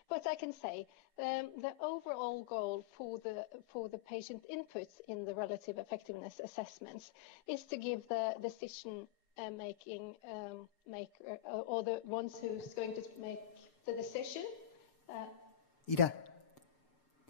But I can say the overall goal for the patient inputs in the relative effectiveness assessments is to give the decision making maker or the ones who's going to make the decision. Ida.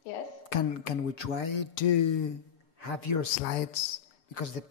Yes. Can we try to have your slides, because the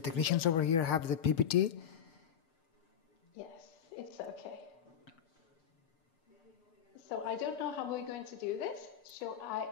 technicians over here have the PPT? Yes, it's okay. So I don't know how we're going to do this. Shall I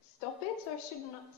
stop it or should not?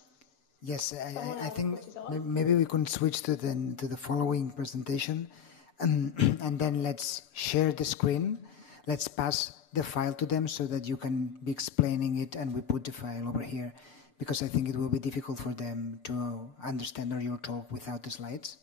Yes, I think maybe we can switch to the following presentation, and then let's share the screen. Let's pass the file to them so that you can be explaining it, and we put the file over here, because I think it will be difficult for them to understand your talk without the slides.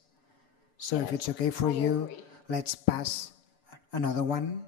So yes, if it's okay for you, let's pass another one,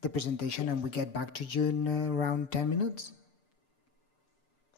the presentation, and we get back to you in around 10 minutes.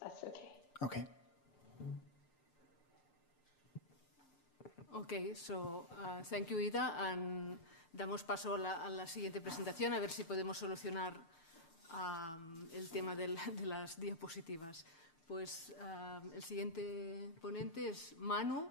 That's okay. Okay. Okay, so thank you, Ida, and damos paso a la siguiente presentación, a ver si podemos solucionar el tema de las diapositivas. Pues el siguiente ponente es Manu.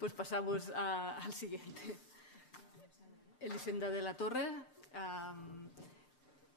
Pues pasamos al siguiente. Elisenda de la Torre.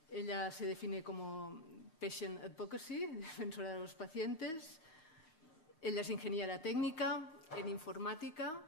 Ella se define como Patient Advocacy, defensora de los pacientes. Ella es ingeniera técnica en informática.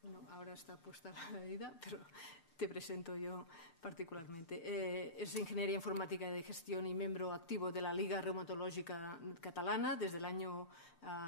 Bueno, ahora está puesta la Ida, pero te presento yo particularmente. Es ingeniera informática de gestión y miembro activo de la Liga Reumatológica Catalana desde el año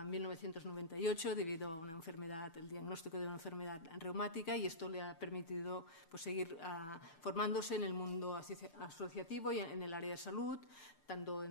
1998 debido a una enfermedad, el diagnóstico de una enfermedad reumática, y esto le ha permitido pues, seguir formándose en el mundo asociativo y en el área de salud, estando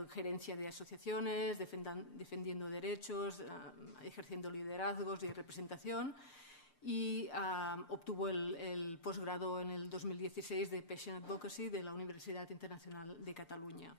en gerencia de asociaciones, defendiendo derechos, ejerciendo liderazgos y representación, y obtuvo el posgrado en el 2016 de Patient Advocacy de la Universidad Internacional de Cataluña.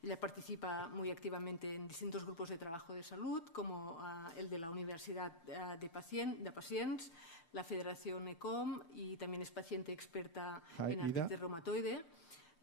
Ella participa muy activamente en distintos grupos de trabajo de salud, como el de la Universidad de Pacients, la Federación ECOM, y también es paciente experta en artritis reumatoide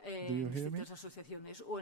en distintas asociaciones, o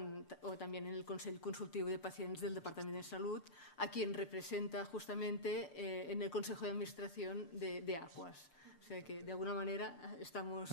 también en el Consell Consultiu de Pacients del Departament de Salut, a quien representa justamente en el Consejo de Administración de Aquas. O sea que, de alguna manera, estamos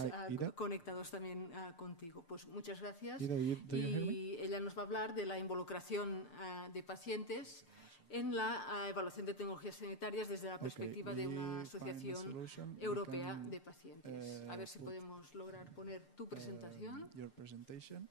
conectados también contigo. Pues muchas gracias. Y ella nos va a hablar de la involucración de pacientes en la evaluación de tecnologías sanitarias desde la perspectiva de una asociación europea de pacientes. A ver si podemos lograr poner tu presentación. Your presentation,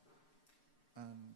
and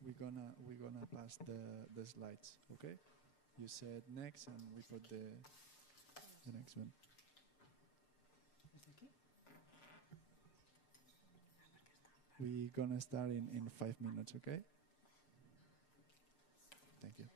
we're gonna pass the slides. Okay, you said next, and we put the next one. We're gonna start in 5 minutes, okay? Thank you.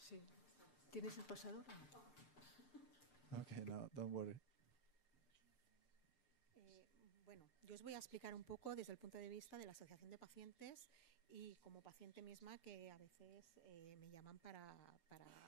Sí. ¿Tienes el pasador? Okay, no, don't worry. Bueno, yo os voy a explicar un poco desde el punto de vista de la Asociación de Pacientes y como paciente misma que a veces me llaman para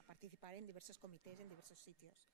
participar en diversos comités, en diversos sitios.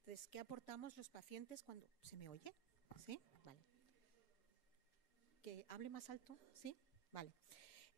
Entonces, ¿qué aportamos los pacientes cuando... ¿Se me oye? ¿Sí? Vale. ¿Que hable más alto? ¿Sí? Vale.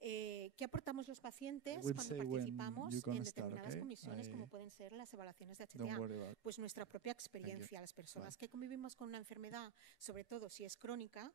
¿Qué aportamos los pacientes cuando participamos en determinadas comisiones como pueden ser las evaluaciones de HTA? Pues nuestra propia experiencia. Las personas que convivimos con una enfermedad, sobre todo si es crónica,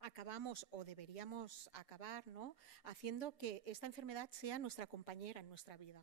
acabamos o deberíamos acabar, ¿no?, haciendo que esta enfermedad sea nuestra compañera en nuestra vida.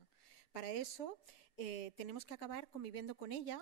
Para eso tenemos que acabar conviviendo con ella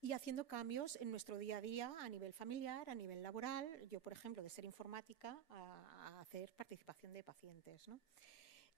y haciendo cambios en nuestro día a día a nivel familiar, a nivel laboral. Yo, por ejemplo, de ser informática a hacer participación de pacientes, ¿no?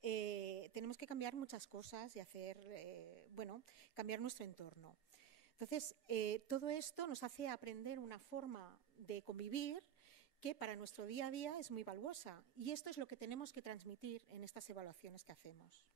Tenemos que cambiar muchas cosas y hacer, cambiar nuestro entorno. Entonces, todo esto nos hace aprender una forma de convivir que para nuestro día a día es muy valuosa. Y esto es lo que tenemos que transmitir en estas evaluaciones que hacemos.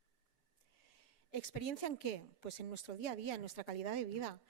¿Experiencia en qué? Pues en nuestro día a día, en nuestra calidad de vida.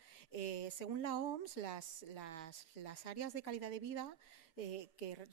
Según la OMS, las áreas de calidad de vida que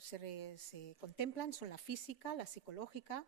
se contemplan son la física, la psicológica,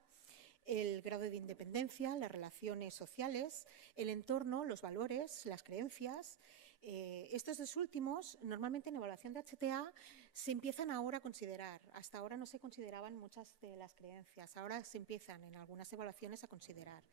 el grado de independencia, las relaciones sociales, el entorno, los valores, las creencias. Estos dos últimos, normalmente en evaluación de HTA, se empiezan ahora a considerar. Hasta ahora no se consideraban muchas de las creencias, ahora se empiezan en algunas evaluaciones a considerar.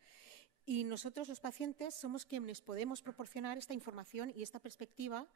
Y nosotros, los pacientes, somos quienes podemos proporcionar esta información y esta perspectiva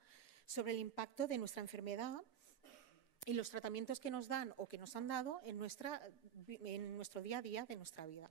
sobre el impacto de nuestra enfermedad y los tratamientos que nos dan o que nos han dado en nuestro día a día de nuestra vida.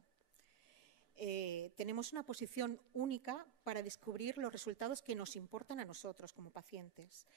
Tenemos una posición única para descubrir los resultados que nos importan a nosotros como pacientes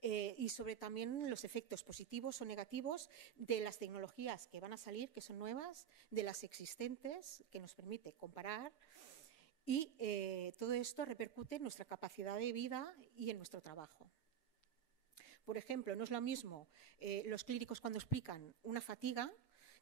y sobre también los efectos positivos o negativos de las tecnologías que van a salir, que son nuevas, de las existentes, que nos permite comparar, y todo esto repercute en nuestra capacidad de vida y en nuestro trabajo. Por ejemplo, no es lo mismo los clínicos cuando explican una fatiga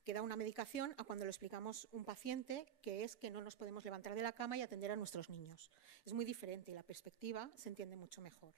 que da una medicación a cuando lo explicamos un paciente, que es que no nos podemos levantar de la cama y atender a nuestros niños. Es muy diferente y la perspectiva se entiende mucho mejor.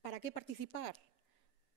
¿Para qué participar?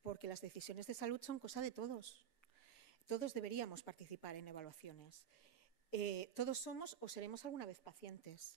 Porque las decisiones de salud son cosa de todos. Todos deberíamos participar en evaluaciones. Todos somos o seremos alguna vez pacientes.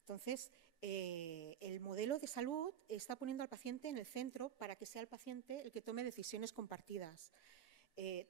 Entonces, el modelo de salud está poniendo al paciente en el centro para que sea el paciente el que tome decisiones compartidas.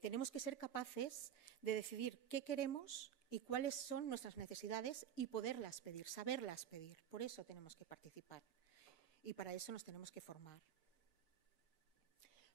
Tenemos que ser capaces de decidir qué queremos y cuáles son nuestras necesidades y poderlas pedir, saberlas pedir. Por eso tenemos que participar y para eso nos tenemos que formar.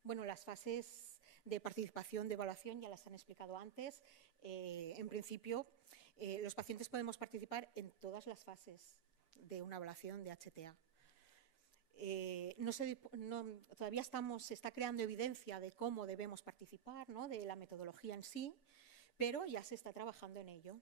Bueno, las fases de participación, de evaluación, ya las han explicado antes. En principio, los pacientes podemos participar en todas las fases de una evaluación de HTA. Todavía se está creando evidencia de cómo debemos participar, ¿no?, de la metodología en sí, pero ya se está trabajando en ello.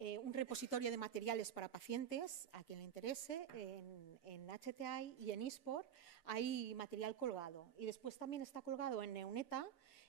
Un repositorio de materiales para pacientes, a quien le interese, en HTA y en ISPOR hay material colgado. Y después también está colgado en Neuneta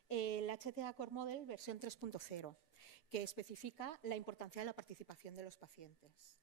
el HTA Core Model versión 3.0, que especifica la importancia de la participación de los pacientes.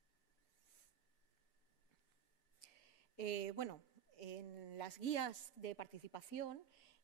En las guías de participación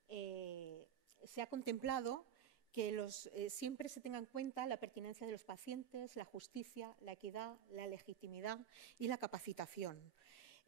se ha contemplado que siempre se tenga en cuenta la pertinencia de los pacientes, la justicia, la equidad, la legitimidad y la capacitación.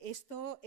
Esto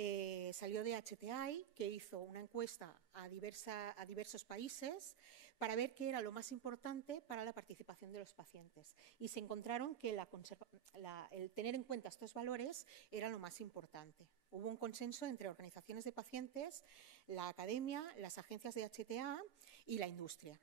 salió de HTI, que hizo una encuesta a diversos países para ver qué era lo más importante para la participación de los pacientes. Y se encontraron que el tener en cuenta estos valores era lo más importante. Hubo un consenso entre organizaciones de pacientes, la academia, las agencias de HTA y la industria.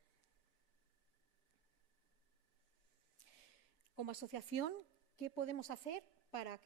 Como asociación, ¿qué podemos hacer para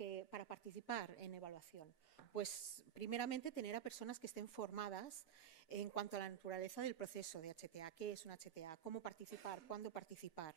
participar en evaluación? Pues, primeramente, tener a personas que estén formadas en cuanto a la naturaleza del proceso de HTA. ¿Qué es un HTA? ¿Cómo participar? ¿Cuándo participar?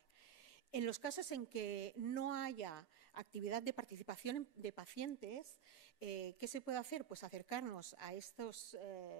En los casos en que no haya actividad de participación de pacientes, ¿qué se puede hacer? Pues acercarnos a estos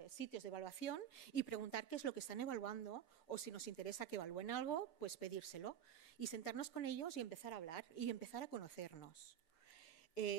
sitios de evaluación y preguntar qué es lo que están evaluando, o si nos interesa que evalúen algo, pues pedírselo y sentarnos con ellos y empezar a hablar y empezar a conocernos.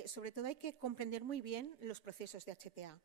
Sobre todo hay que comprender muy bien los procesos de HTA.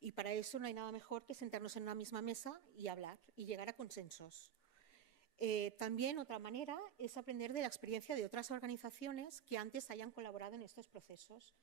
Y para eso no hay nada mejor que sentarnos en una misma mesa y hablar y llegar a consensos. También otra manera es aprender de la experiencia de otras organizaciones que antes hayan colaborado en estos procesos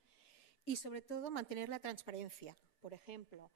y, sobre todo, mantener la transparencia. Por ejemplo,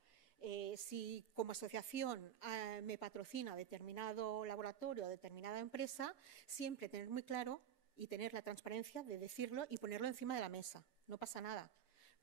si como asociación me patrocina determinado laboratorio o determinada empresa, siempre tener muy claro y tener la transparencia de decirlo y ponerlo encima de la mesa. No pasa nada,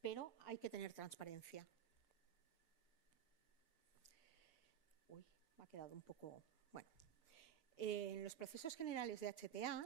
pero hay que tener transparencia. Uy, me ha quedado un poco... Bueno. En los procesos generales de HTA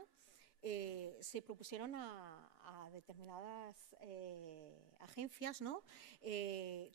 se propusieron a determinadas agencias, ¿no?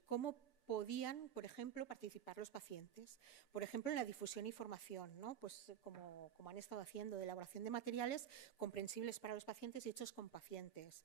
Cómo podían, por ejemplo, participar los pacientes. Por ejemplo, en la difusión y formación, ¿no? Pues como han estado haciendo, de elaboración de materiales comprensibles para los pacientes y hechos con pacientes.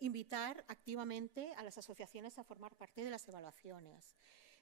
Invitar activamente a las asociaciones a formar parte de las evaluaciones.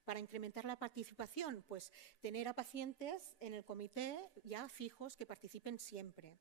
Para incrementar la participación, pues tener a pacientes en el comité ya fijos que participen siempre.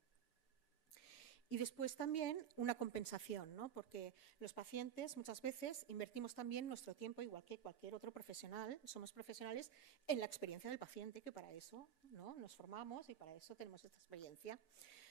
Y después también una compensación, ¿no? Porque los pacientes muchas veces invertimos también nuestro tiempo, igual que cualquier otro profesional, somos profesionales en la experiencia del paciente, que para eso, ¿no?, nos formamos y para eso tenemos esta experiencia.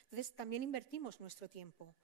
Entonces, también invertimos nuestro tiempo.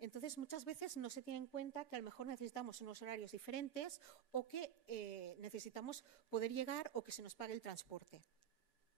Entonces, muchas veces no se tiene en cuenta que a lo mejor necesitamos unos horarios diferentes o que necesitamos poder llegar o que se nos pague el transporte,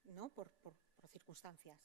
¿no? Por circunstancias.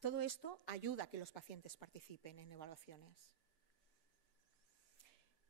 Todo esto ayuda a que los pacientes participen en evaluaciones.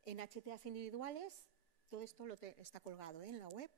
En HTAs individuales, todo esto está colgado en la web.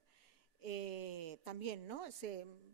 También, ¿no?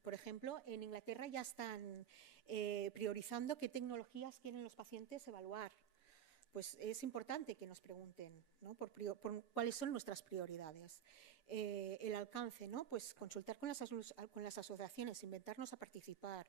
Por ejemplo, en Inglaterra ya están priorizando qué tecnologías quieren los pacientes evaluar. Pues es importante que nos pregunten, ¿no?, por cuáles son nuestras prioridades. El alcance, ¿no? Pues consultar con las asociaciones, inventarnos a participar.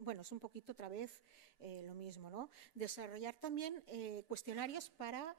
Bueno, es un poquito otra vez lo mismo, ¿no? Desarrollar también cuestionarios para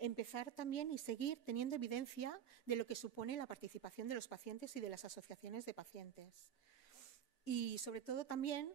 empezar también y seguir teniendo evidencia de lo que supone la participación de los pacientes y de las asociaciones de pacientes. Y sobre todo también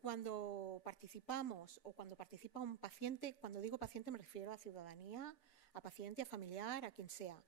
cuando participamos o cuando participa un paciente, cuando digo paciente me refiero a ciudadanía, a paciente, a familiar, a quien sea.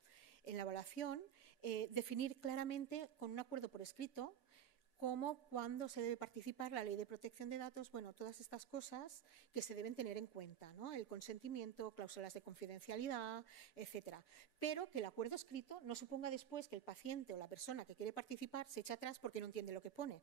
En la evaluación, definir claramente con un acuerdo por escrito cómo, cuándo se debe participar, la ley de protección de datos, bueno, todas estas cosas que se deben tener en cuenta, ¿no? El consentimiento, cláusulas de confidencialidad, etcétera. Pero que el acuerdo escrito no suponga después que el paciente o la persona que quiere participar se echa atrás porque no entiende lo que pone.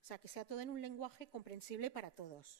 O sea, que sea todo en un lenguaje comprensible para todos.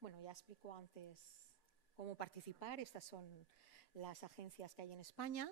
Bueno, ya explico antes cómo participar. Estas son las agencias que hay en España.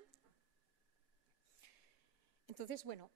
Entonces, bueno,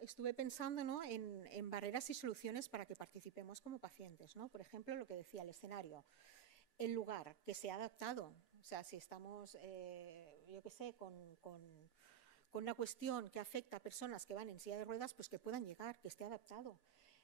estuve pensando, ¿no?, en barreras y soluciones para que participemos como pacientes, ¿no? Por ejemplo, lo que decía, el escenario, el lugar, que sea adaptado. O sea, si estamos, yo qué sé, con una cuestión que afecta a personas que van en silla de ruedas, pues que puedan llegar, que esté adaptado.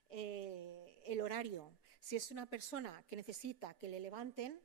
El horario, si es una persona que necesita que le levanten,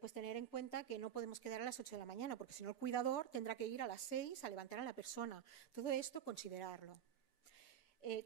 pues tener en cuenta que no podemos quedar a las 8 de la mañana, porque si no el cuidador tendrá que ir a las 6 a levantar a la persona. Todo esto considerarlo.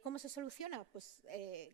¿Cómo se soluciona? Pues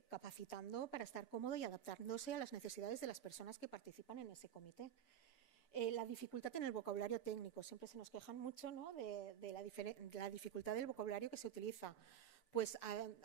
capacitando para estar cómodo y adaptándose a las necesidades de las personas que participan en ese comité. La dificultad en el vocabulario técnico. Siempre se nos quejan mucho, ¿no?, de la dificultad del vocabulario que se utiliza. Pues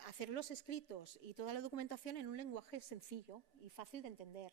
hacer los escritos y toda la documentación en un lenguaje sencillo y fácil de entender.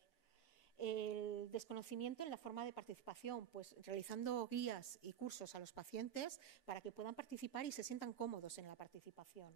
El desconocimiento en la forma de participación, pues realizando guías y cursos a los pacientes para que puedan participar y se sientan cómodos en la participación.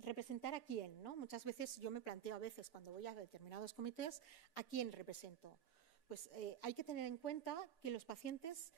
Representar a quién, ¿no? Muchas veces yo me planteo a veces cuando voy a determinados comités, ¿a quién represento? Pues hay que tener en cuenta que los pacientes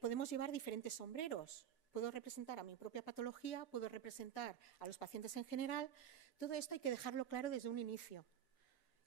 podemos llevar diferentes sombreros. Puedo representar a mi propia patología, puedo representar a los pacientes en general. Todo esto hay que dejarlo claro desde un inicio.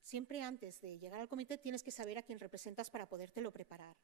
Siempre antes de llegar al comité tienes que saber a quién representas para podértelo preparar.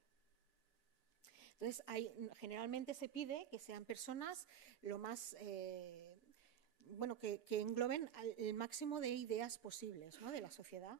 Entonces, generalmente se pide que sean personas lo más bueno, que engloben el máximo de ideas posibles, ¿no?, de la sociedad.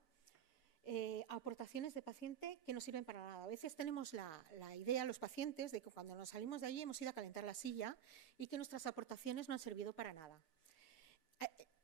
Aportaciones de paciente que no sirven para nada. A veces tenemos la idea, los pacientes, de que cuando nos salimos de allí hemos ido a calentar la silla y que nuestras aportaciones no han servido para nada.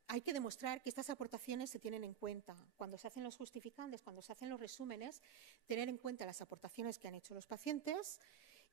Hay que demostrar que estas aportaciones se tienen en cuenta. Cuando se hacen los justificantes, cuando se hacen los resúmenes, tener en cuenta las aportaciones que han hecho los pacientes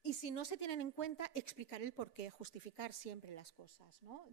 y, si no se tienen en cuenta, explicar el porqué, justificar siempre las cosas, ¿no?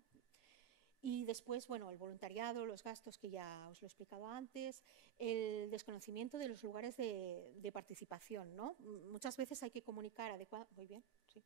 Y después, bueno, el voluntariado, los gastos que ya os lo he explicado antes, el desconocimiento de los lugares de participación, ¿no? Muchas veces hay que comunicar adecuadamente, muy bien, sí.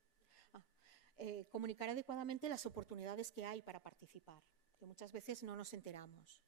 Comunicar adecuadamente las oportunidades que hay para participar, que muchas veces no nos enteramos.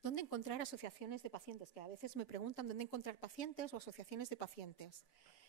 ¿Dónde encontrar asociaciones de pacientes? Que a veces me preguntan dónde encontrar pacientes o asociaciones de pacientes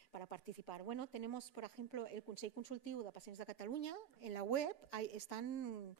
para participar. Bueno, tenemos, por ejemplo, el Consell Consultiu de Pacients de Catalunya. En la web están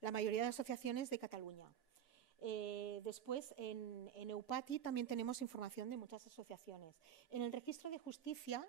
la mayoría de asociaciones de Cataluña. Después, en EUPATI también tenemos información de muchas asociaciones. En el registro de justicia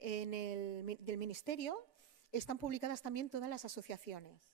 del Ministerio están publicadas también todas las asociaciones.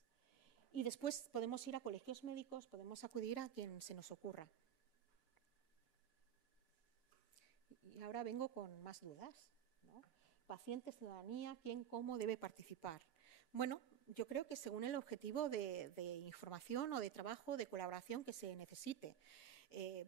Y después podemos ir a colegios médicos, podemos acudir a quien se nos ocurra. Y ahora vengo con más dudas, ¿no? Pacientes, ciudadanía, quién, cómo debe participar. Bueno, yo creo que según el objetivo de información o de trabajo, de colaboración que se necesite.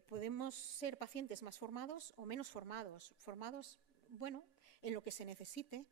Podemos ser pacientes más formados o menos formados. Formados, bueno, en lo que se necesite,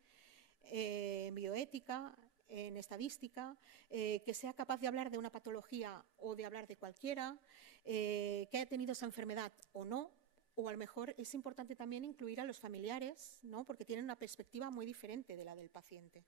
en bioética, en estadística, que sea capaz de hablar de una patología o de hablar de cualquiera, que haya tenido esa enfermedad o no, o a lo mejor es importante también incluir a los familiares, ¿no?, porque tienen una perspectiva muy diferente de la del paciente.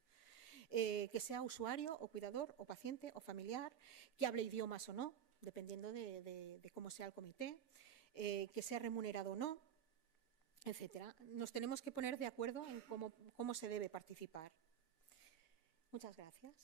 Que sea usuario o cuidador o paciente o familiar, que hable idiomas o no, dependiendo de cómo sea el comité, que sea remunerado o no, etcétera. Nos tenemos que poner de acuerdo en cómo se debe participar. Muchas gracias.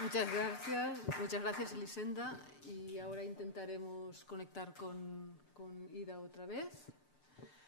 Muchas gracias, Elisenda. Y ahora intentaremos conectar con Ida otra vez.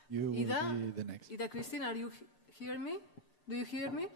Ida, Christine, are you hear me? Do you hear me?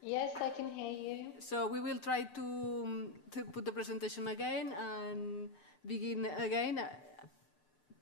Yes, I can hear you. So we will try to put the presentation again and begin again,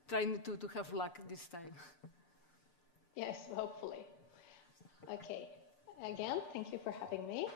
trying to have luck this time. Yes, hopefully. Okay. Again, thank you for having me.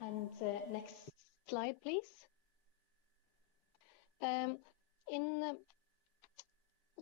And next slide, please.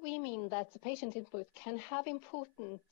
We mean that the patient input can have importance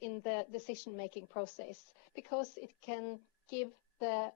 in the decision-making process because it can give the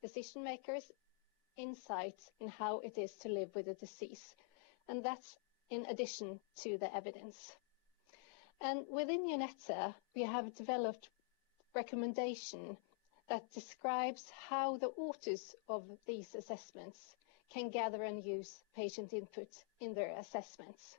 decision makers insight in how it is to live with the disease. And that's in addition to the evidence. And within UNETA, we have developed recommendation that describes how the authors of these assessments can gather and use patient input in their assessments.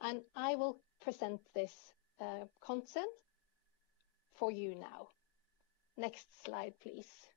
And I will present this content for you now. Next slide, please.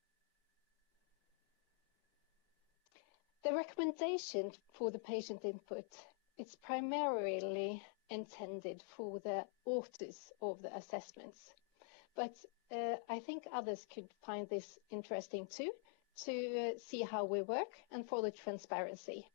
The recommendation for the patient input is primarily intended for the authors of the assessments. But I think others could find this interesting too, to see how we work and for the transparency.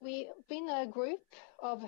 We've been a group of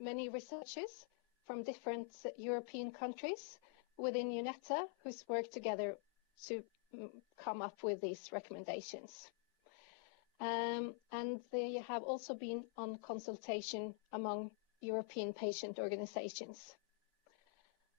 many researchers from different European countries within UNETA who's worked together to come up with these recommendations. And they have also been on consultation among European patient organizations.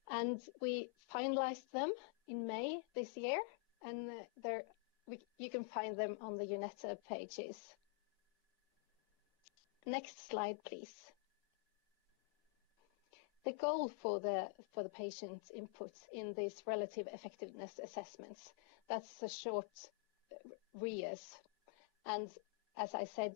And we finalized them in May this year, and you can find them on the UNETA pages. Next slide, please. The goal for the patient input in these relative effectiveness assessments, that's the short REAS. And as I said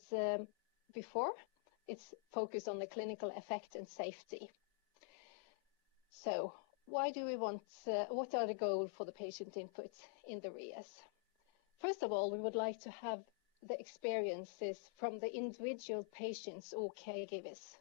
before, it's focused on the clinical effect and safety. So why do we want, what are the goals for the patient input in the REAS? First of all, we would like to have the experiences from the individual patients or caregivers.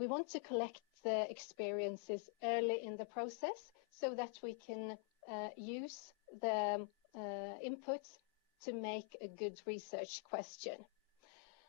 We want to collect the experiences early in the process so that we can use the inputs to make a good research question.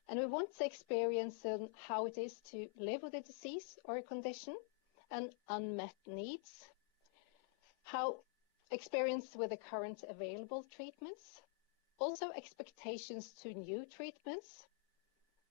And we want to experience how it is to live with a disease or a condition and unmet needs, how experience with the current available treatments, also expectations to new treatments.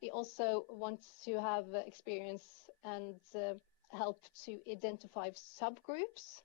We also want to have experience and help to identify subgroups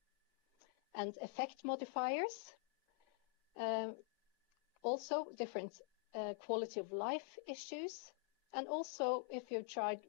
and effect modifiers. Also different quality of life issues, and also if you've tried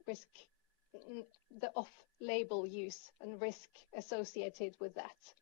the off-label use and risk associated with that.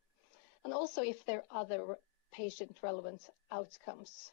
And also if there are other patient-relevant outcomes.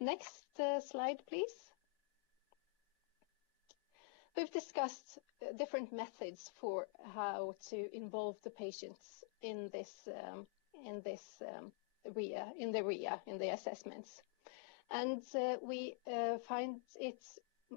Next slide, please. We've discussed different methods for how to involve the patients in the RIA, in the assessments. And we find it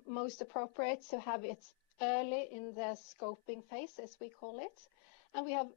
most appropriate to have it early in the scoping phase, as we call it. And we have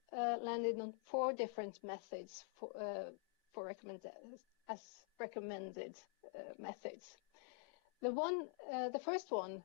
landed on 4 different methods as recommended methods. The first one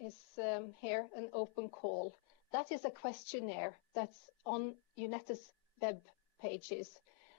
is here an open call. That is a questionnaire that's on UNETA's web pages,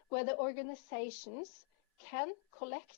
where the organizations can collect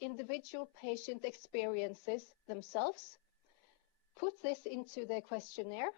individual patient experiences themselves, put this into the questionnaire,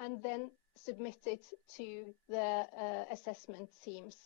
and then submit it to the assessment teams.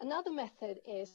Another method is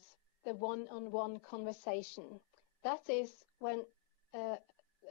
the one-on-one conversation. That is when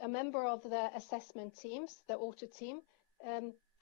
a member of the assessment teams, the auto team,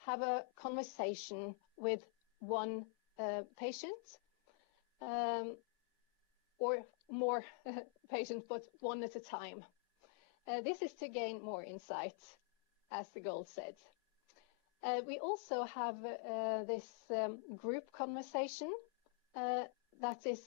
have a conversation with one patient or more patients, but one at a time. This is to gain more insight, as the goal said. We also have this group conversation. That is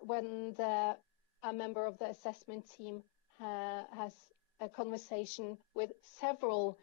when a member of the assessment team has a conversation with several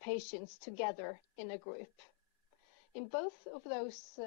patients together in a group. In both of those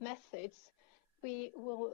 methods, we will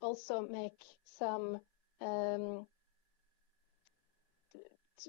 also make some to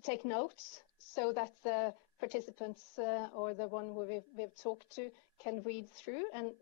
take notes so that the participants or the one who we've talked to can read through and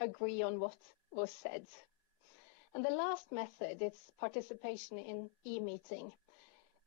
agree on what was said. And the last method is participation in e-meeting.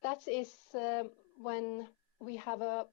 That is when we have a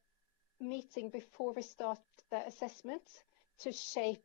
meeting before we start the assessment to shape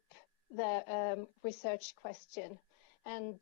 the research question and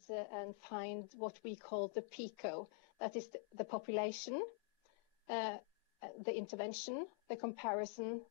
find what we call the PICO. That is the population, the intervention, the comparison,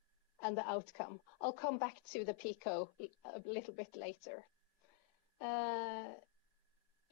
and the outcome. I'll come back to the PICO a little bit later.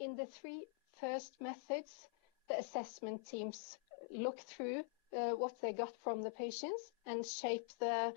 In the 3 first methods, the assessment teams look through what they got from the patients and shape the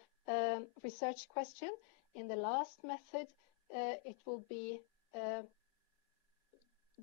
research question. In the last method, it will be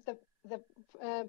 the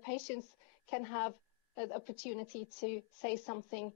patients can have the opportunity to say something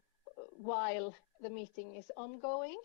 while the meeting is ongoing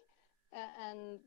and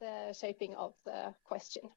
the shaping of the question.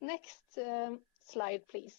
Next slide, please.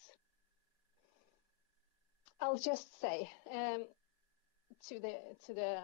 I'll just say to the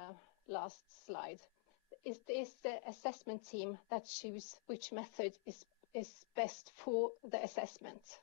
last slide, it is the assessment team that choose which method is best for the assessment.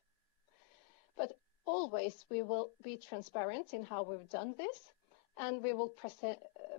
But always we will be transparent in how we've done this, and we will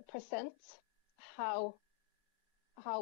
present how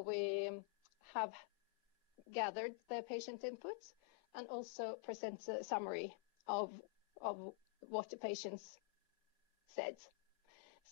we have gathered the patient input, and also present a summary of what the patients said.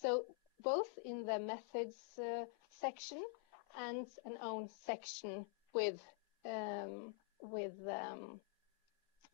So both in the methods section and an own section with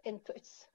inputs.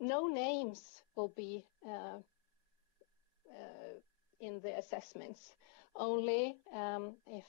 No names will be in the assessments. only if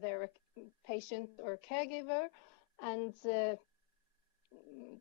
they're a patient or caregiver, and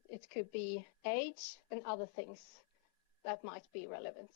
it could be age and other things that might be relevant.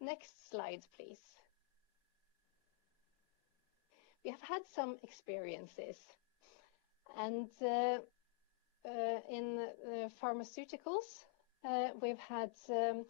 Next slide, please. We have had some experiences, and in pharmaceuticals, we've had, I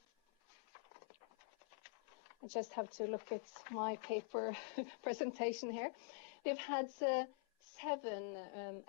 just have to look at my paper presentation here. We've had 7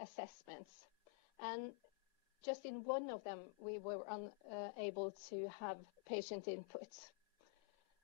assessments, and just in one of them, we were unable to have patient input.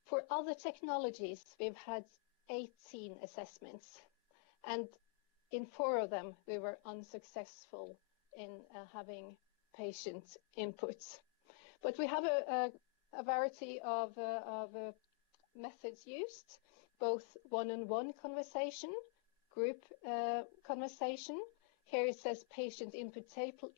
For other technologies, we've had 18 assessments, and in 4 of them, we were unsuccessful in having patient input. But we have a variety of methods used, both one-on-one conversation, group conversation. Here it says patient input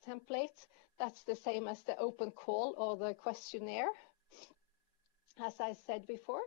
template. That's the same as the open call or the questionnaire, as I said before.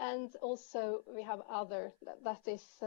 And also we have other, that is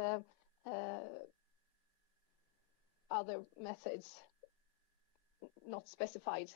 other methods not specified.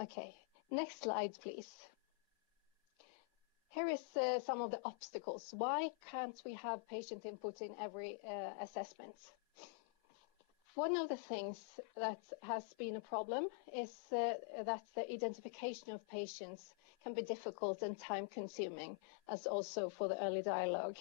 Okay, next slide, please. Here is some of the obstacles. Why can't we have patient input in every assessment? One of the things that has been a problem is that the identification of patients can be difficult and time-consuming, as also for the early dialogue.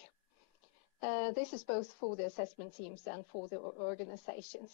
This is both for the assessment teams and for the organizations.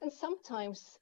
And sometimes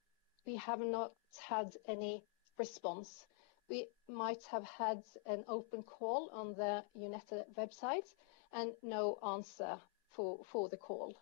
we have not had any response. We might have had an open call on the UNETA website and no answer for the call.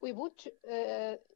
We would,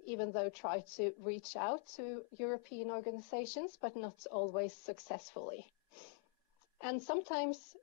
even though, try to reach out to European organizations, but not always successfully. And sometimes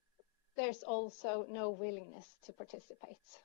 there's also no willingness to participate.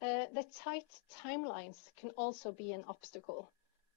The tight timelines can also be an obstacle,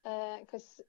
because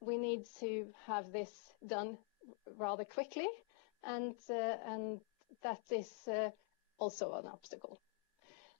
we need to have this done rather quickly, and that is also an obstacle.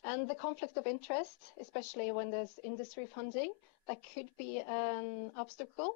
And the conflict of interest, especially when there's industry funding, that could be an obstacle,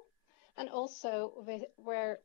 and also where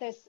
there's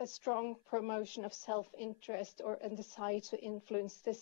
a strong promotion of self-interest or a desire to influence the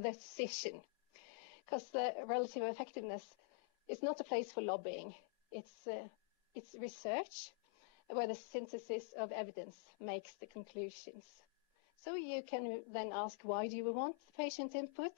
decision, because the relative effectiveness is not a place for lobbying. It's research where the synthesis of evidence makes the conclusions. So you can then ask, why do you want the patient input?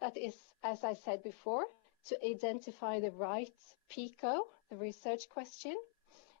That is, as I said before, to identify the right PICO, the research question,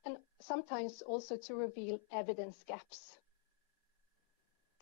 and sometimes also to reveal evidence gaps.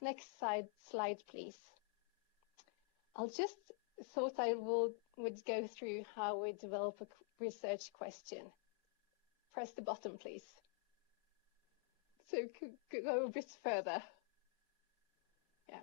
Next slide, please. I'll just thought I would go through how we develop a research question. Press the button, please. So could go a bit further. Yeah.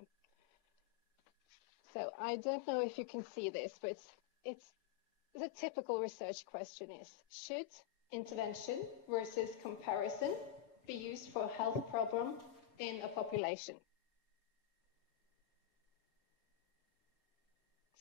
So I don't know if you can see this, but it's the typical research question is, should intervention versus comparison be used for a health problem in a population?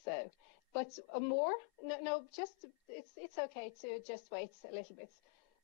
So, but it's okay to just wait a little bit.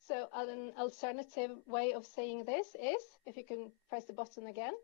So an alternative way of saying this is, if you can press the button again,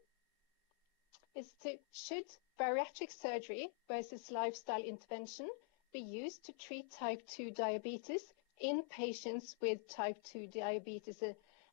is should bariatric surgery versus lifestyle intervention be used to treat type 2 diabetes in patients with type 2 diabetes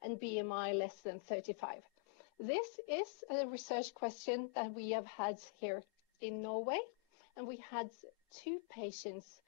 and BMI less than 35? This is a research question that we have had here in Norway, and we had 2 patients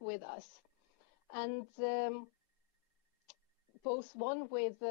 with us, and both one with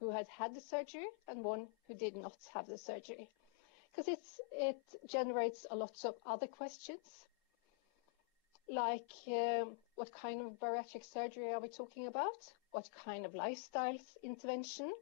who had the surgery and one who did not have the surgery, because it generates a lot of other questions, like what kind of bariatric surgery are we talking about? What kind of lifestyle intervention?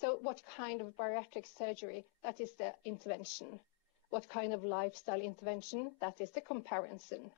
So what kind of bariatric surgery, that is the intervention. What kind of lifestyle intervention, that is the comparison.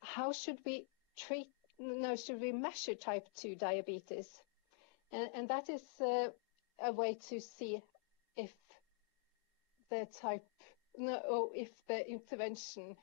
How should we should we measure type 2 diabetes? And that is a way to see if the if the intervention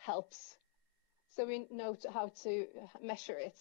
helps. So we know how to measure it.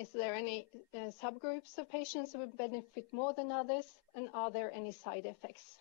Is there any subgroups of patients who would benefit more than others? And are there any side effects?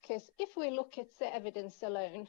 Because if we look at the evidence alone,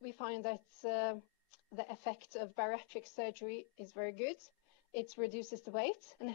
we find that the effect of bariatric surgery is very good. It reduces the weight and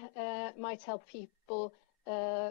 might help people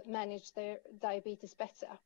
manage their diabetes better.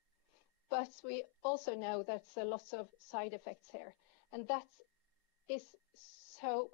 But we also know that's a lot of side effects here. And that is so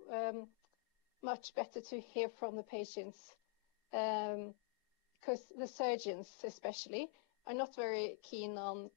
much better to hear from the patients, because the surgeons especially are not very keen on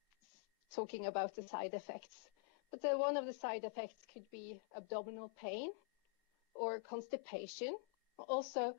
talking about the side effects. But one of the side effects could be abdominal pain or constipation, also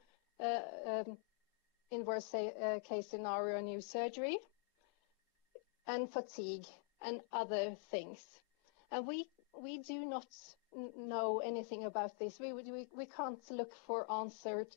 in worst case scenario, new surgery, and fatigue and other things. And we do not know anything about this. We can't look for answers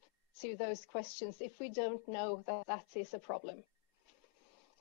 to those questions if we don't know that that is a problem.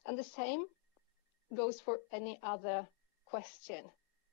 And the same goes for any other question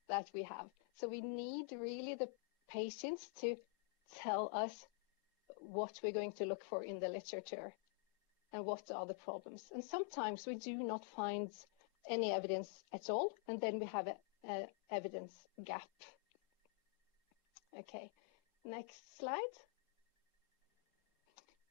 that we have. So we need really the patients to tell us what we're going to look for in the literature and what are the problems. And sometimes we do not find any evidence at all, and then we have an evidence gap. Okay, next slide.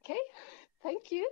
Okay, thank you.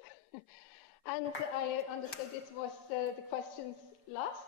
And I understood it was the questions last.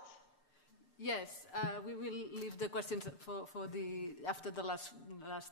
Yes, we will leave the questions for after the last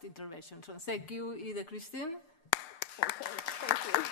intervention. So thank you, Ida Christine. Okay, thank you.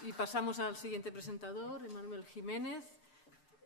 Y pasamos al siguiente presentador, Emanuel Jiménez.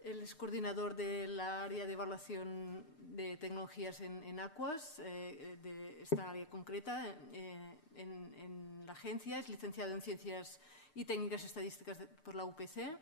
Él es coordinador del área de evaluación de tecnologías en Aquas, de esta área concreta en la agencia. Es licenciado en Ciencias y Técnicas Estadísticas por la UPC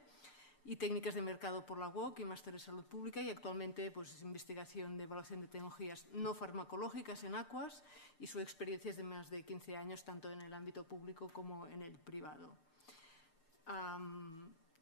y Técnicas de Mercado por la UOC y Máster de Salud Pública, y actualmente pues, es investigación de evaluación de tecnologías no farmacológicas en Aquas, y su experiencia es de más de 15 años, tanto en el ámbito público como en el privado.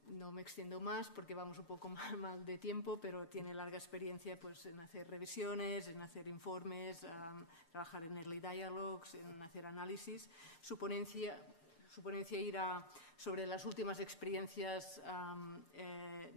No me extiendo más porque vamos un poco mal de tiempo, pero tiene larga experiencia pues, en hacer revisiones, en hacer informes, trabajar en early dialogues, en hacer análisis. Su ponencia irá sobre las últimas experiencias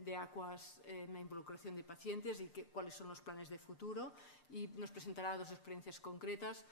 de Aquas en la involucración de pacientes y cuáles son los planes de futuro, y nos presentará dos experiencias concretas.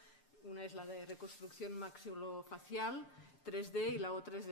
Una es la de reconstrucción maxilofacial 3D y la otra es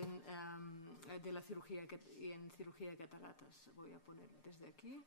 de la cirugía en cirugía de cataratas. Voy a poner desde aquí.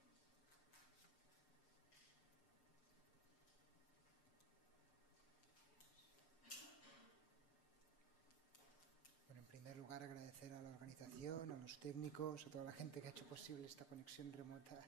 Bueno, en primer lugar agradecer a la organización, a los técnicos, a toda la gente que ha hecho posible esta conexión remota.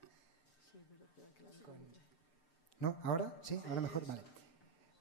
¿No? ¿Ahora? ¿Sí? ¿Ahora mejor? Vale.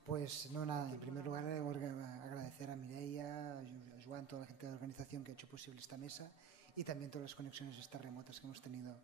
Pues no, nada, en primer lugar agradecer a Mireia, a Joan, toda la gente de la organización que ha hecho posible esta mesa, y también todas las conexiones estas remotas que hemos tenido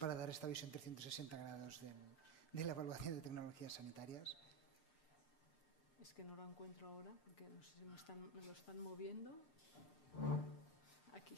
para dar esta visión 360 grados de la evaluación de tecnologías sanitarias. Es que no lo encuentro ahora porque no sé si me lo están moviendo. Aquí.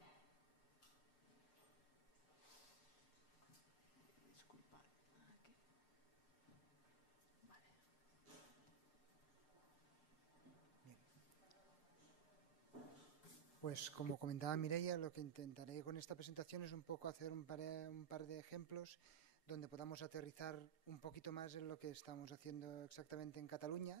Pues como comentaba Mireia, lo que intentaré con esta presentación es un poco hacer un par de ejemplos donde podamos aterrizar un poquito más en lo que estamos haciendo exactamente en Cataluña,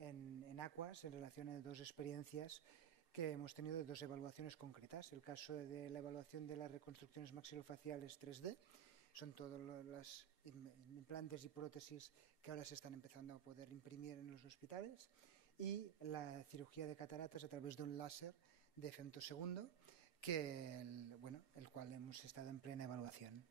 en Aquas, en relación a dos experiencias que hemos tenido de dos evaluaciones concretas. El caso de la evaluación de las reconstrucciones maxilofaciales 3D, son todos los implantes y prótesis que ahora se están empezando a poder imprimir en los hospitales, y la cirugía de cataratas a través de un láser de femtosegundo, el cual hemos estado en plena evaluación.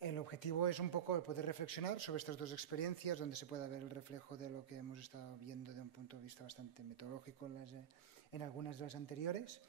El objetivo es un poco poder reflexionar sobre estas dos experiencias, donde se pueda ver el reflejo de lo que hemos estado viendo de un punto de vista bastante metodológico en algunas de las anteriores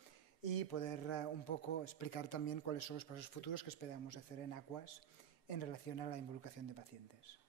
y poder un poco explicar también cuáles son los pasos futuros que esperamos hacer en Aquas en relación a la involucración de pacientes.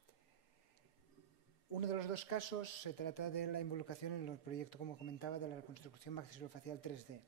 Uno de los dos casos se trata de la involucración en el proyecto, como comentaba, de la reconstrucción maxilofacial 3D.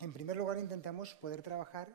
En primer lugar, intentamos poder trabajar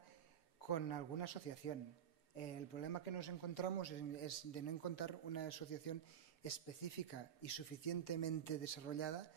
con alguna asociación. El problema que nos encontramos es de no encontrar una asociación específica y suficientemente desarrollada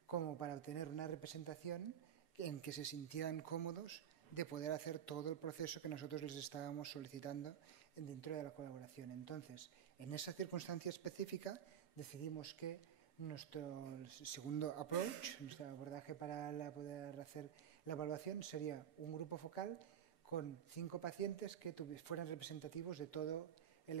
como para obtener una representación en que se sintieran cómodos de poder hacer todo el proceso que nosotros les estábamos solicitando dentro de la colaboración. Entonces, en esa circunstancia específica, decidimos que nuestro segundo approach, nuestro abordaje para poder hacer la evaluación, sería un grupo focal con 5 pacientes que fueran representativos de todo el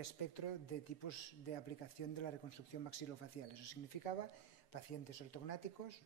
espectro de tipos de aplicación de la reconstrucción maxilofacial. Eso significaba pacientes ortognáticos,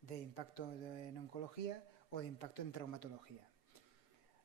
de impacto en oncología o de impacto en traumatología.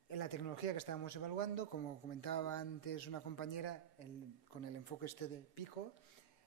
En la tecnología que estábamos evaluando, como comentaba antes una compañera, con el enfoque de Pico,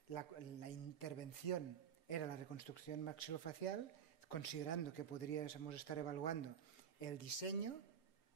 la intervención era la reconstrucción maxilofacial, considerando que podríamos estar evaluando el diseño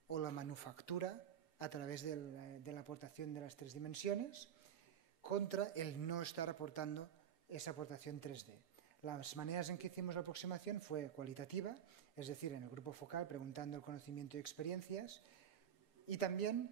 o la manufactura a través de la aportación de las 3 dimensiones, contra el no estar aportando esa aportación 3D. Las maneras en que hicimos la aproximación fue cualitativa, es decir, en el grupo focal preguntando el conocimiento y experiencias, y también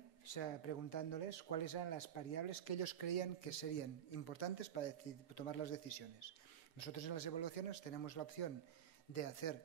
preguntándoles cuáles eran las variables que ellos creían que serían importantes para tomar las decisiones. Nosotros en las evaluaciones tenemos la opción de hacer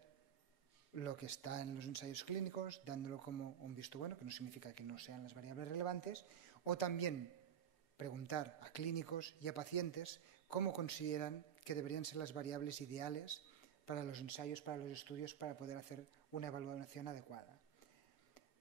lo que está en los ensayos clínicos, dándolo como un visto bueno, que no significa que no sean las variables relevantes, o también preguntar a clínicos y a pacientes cómo consideran que deberían ser las variables ideales para los ensayos, para los estudios, para poder hacer una evaluación adecuada.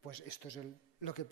Pues esto es lo que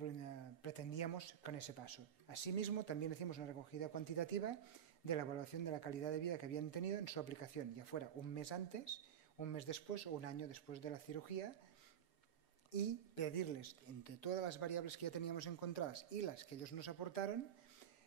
pretendíamos con ese paso. Asimismo, también hicimos una recogida cuantitativa de la evaluación de la calidad de vida que habían tenido en su aplicación, ya fuera un mes antes, un mes después o un año después de la cirugía, y pedirles, entre todas las variables que ya teníamos encontradas y las que ellos nos aportaron,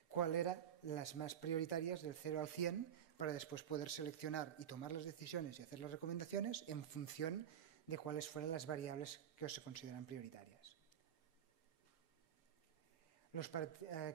cuáles eran las más prioritarias del 0 al 100 para después poder seleccionar y tomar las decisiones y hacer las recomendaciones en función de cuáles fueran las variables que se consideran prioritarias.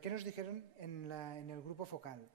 ¿Qué nos dijeron en el grupo focal?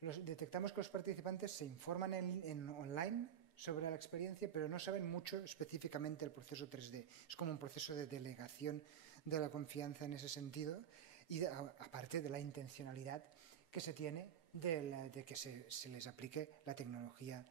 Detectamos que los participantes se informan en online sobre la experiencia, pero no saben mucho específicamente del proceso 3D. Es como un proceso de delegación de la confianza en ese sentido, y aparte de la intencionalidad que se tiene de que se les aplique la tecnología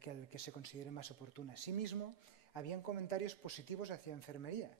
que se considere más oportuna. Asimismo, habían comentarios positivos hacia enfermería,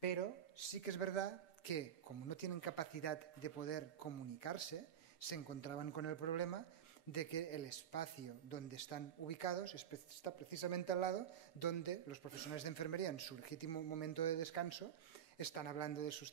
pero sí que es verdad que, como no tienen capacidad de poder comunicarse, se encontraban con el problema de que el espacio donde están ubicados está precisamente al lado donde los profesionales de enfermería, en su legítimo momento de descanso, están hablando de sus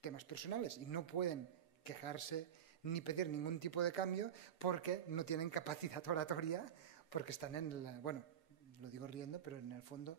temas personales y no pueden quejarse ni pedir ningún tipo de cambio porque no tienen capacidad oratoria, porque están bueno, lo digo riendo, pero en el fondo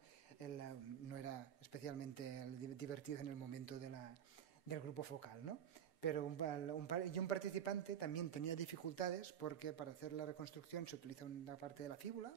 no era especialmente divertido en el momento del grupo focal, ¿no? Pero un participante también tenía dificultades porque para hacer la reconstrucción se utiliza una parte de la fíbula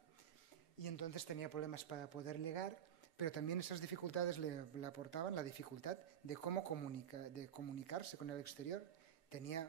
y entonces tenía problemas para poder llegar, pero también esas dificultades le aportaban la dificultad de cómo comunicarse con el exterior. Tenía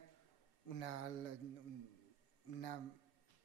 una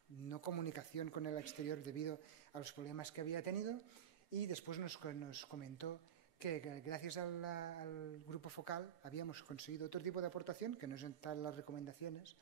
no comunicación con el exterior debido a los problemas que había tenido, y después nos comentó que gracias al grupo focal habíamos conseguido otro tipo de aportación, que no están las recomendaciones,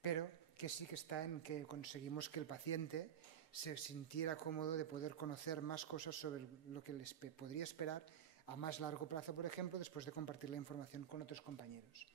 pero que sí que está en que conseguimos que el paciente se sintiera cómodo de poder conocer más cosas sobre lo que les podría esperar a más largo plazo, por ejemplo, después de compartir la información con otros compañeros.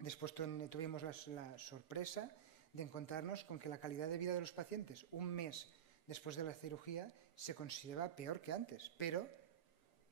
Después tuvimos la sorpresa de encontrarnos con que la calidad de vida de los pacientes un mes después de la cirugía se consideraba peor que antes, pero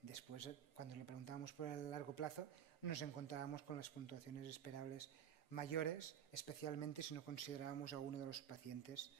después, cuando le preguntábamos por el largo plazo, nos encontrábamos con las puntuaciones esperables mayores, especialmente si no considerábamos a uno de los pacientes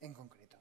en concreto.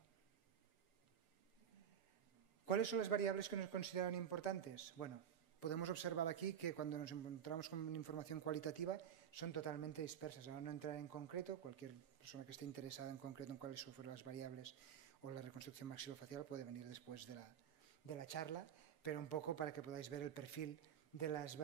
¿Cuáles son las variables que nos consideran importantes? Bueno, podemos observar aquí que cuando nos encontramos con información cualitativa son totalmente dispersas. Ahora no entrar en concreto, cualquier persona que esté interesada en concreto en cuáles fueron las variables o la reconstrucción maxilofacial puede venir después de la charla, pero un poco para que podáis ver el perfil de las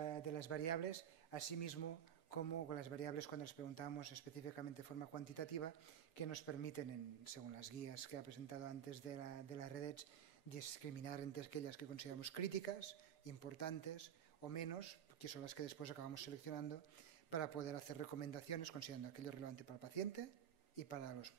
variables, asimismo como con las variables cuando les preguntamos específicamente de forma cuantitativa, que nos permiten, según las guías que ha presentado antes de la REDETS, discriminar entre aquellas que consideramos críticas, importantes o menos, que son las que después acabamos seleccionando para poder hacer recomendaciones considerando aquello relevante para el paciente y para los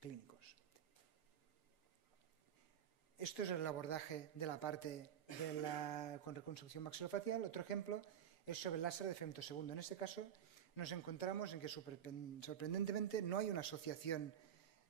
clínicos. Esto es el abordaje de la parte con reconstrucción maxilofacial. Otro ejemplo es sobre el láser de femtosegundo. En este caso nos encontramos en que sorprendentemente no hay una asociación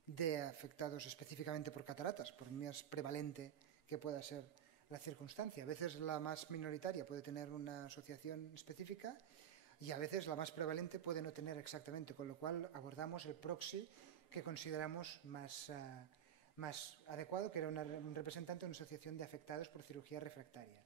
de afectados específicamente por cataratas, por más prevalente que pueda ser la circunstancia. A veces la más minoritaria puede tener una asociación específica y a veces la más prevalente puede no tener exactamente, con lo cual abordamos el proxy que consideramos más adecuado, que era un representante de una asociación de afectados por cirugía refractaria.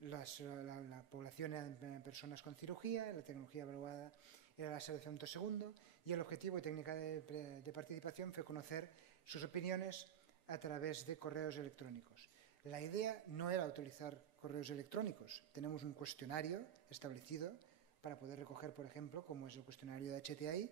La población eran personas con cirugía, la tecnología evaluada era láser de femtosegundo y el objetivo y técnica de participación fue conocer sus opiniones a través de correos electrónicos. La idea no era utilizar correos electrónicos, tenemos un cuestionario establecido para poder recoger, por ejemplo, como es el cuestionario de HTI,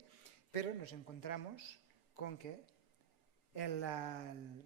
pero nos encontramos con que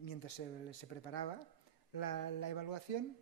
mientras se preparaba la evaluación,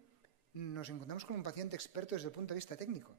nos encontramos con un paciente experto desde el punto de vista técnico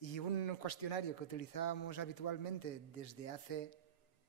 y un cuestionario que utilizábamos habitualmente desde hace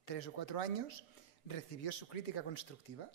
3 o 4 años recibió su crítica constructiva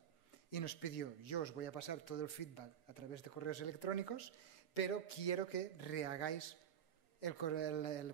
y nos pidió: yo os voy a pasar todo el feedback a través de correos electrónicos, pero quiero que rehagáis el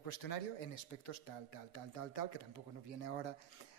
cuestionario en aspectos tal, que tampoco nos viene ahora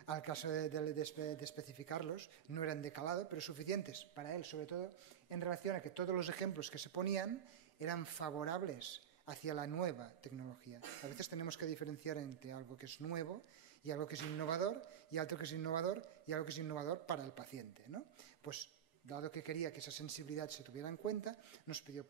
al caso de especificarlos, no eran de calado, pero suficientes para él, sobre todo en relación a que todos los ejemplos que se ponían eran favorables hacia la nueva tecnología. A veces tenemos que diferenciar entre algo que es nuevo y algo que es innovador, y algo que es innovador y algo que es innovador para el paciente, ¿no? Pues, dado que quería que esa sensibilidad se tuviera en cuenta, nos pidió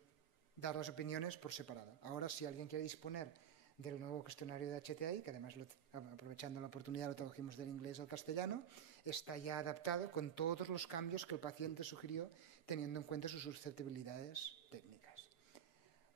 dar las opiniones por separado. Ahora, si alguien quiere disponer del nuevo cuestionario de HTI, que además, aprovechando la oportunidad, lo tradujimos del inglés al castellano, está ya adaptado con todos los cambios que el paciente sugirió, teniendo en cuenta sus susceptibilidades técnicas.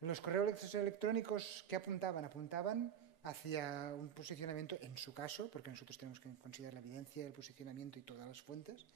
Los correos electrónicos que apuntaban hacia un posicionamiento, en su caso, porque nosotros tenemos que considerar la evidencia, el posicionamiento y todas las fuentes,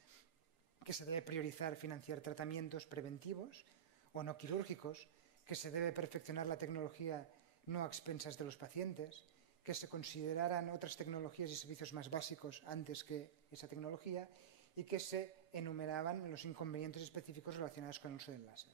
que se debe priorizar financiar tratamientos preventivos o no quirúrgicos, que se debe perfeccionar la tecnología no a expensas de los pacientes, que se consideraran otras tecnologías y servicios más básicos antes que esa tecnología y que se enumeraban los inconvenientes específicos relacionados con el uso del láser.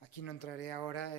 Aquí no entraré ahora,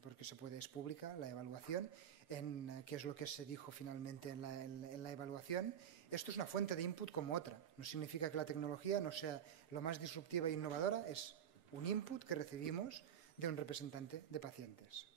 porque es pública la evaluación, en qué es lo que se dijo finalmente en la evaluación. Esto es una fuente de input como otra. No significa que la tecnología no sea lo más disruptiva e innovadora, es un input que recibimos de un representante de pacientes.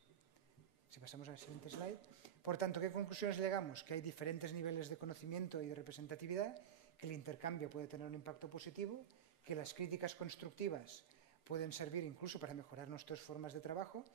Si pasamos al siguiente slide. Por tanto, ¿qué conclusiones llegamos? Que hay diferentes niveles de conocimiento y de representatividad, que el intercambio puede tener un impacto positivo, que las críticas constructivas pueden servir incluso para mejorar nuestras formas de trabajo,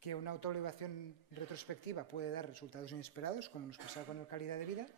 que una autoevaluación retrospectiva puede dar resultados inesperados, como nos pasaba con la calidad de vida,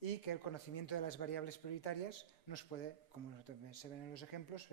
y que el conocimiento de las variables prioritarias nos puede, como se ven en los ejemplos,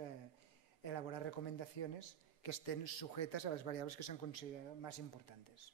elaborar recomendaciones que estén sujetas a las variables que se han considerado más importantes.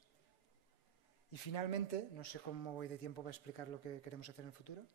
Y finalmente, no sé cómo voy de tiempo para explicar lo que queremos hacer en el futuro.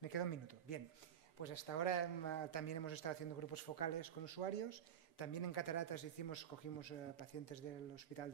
Me queda un minuto. Bien, pues hasta ahora también hemos estado haciendo grupos focales con usuarios. También en cataratas cogimos pacientes del hospital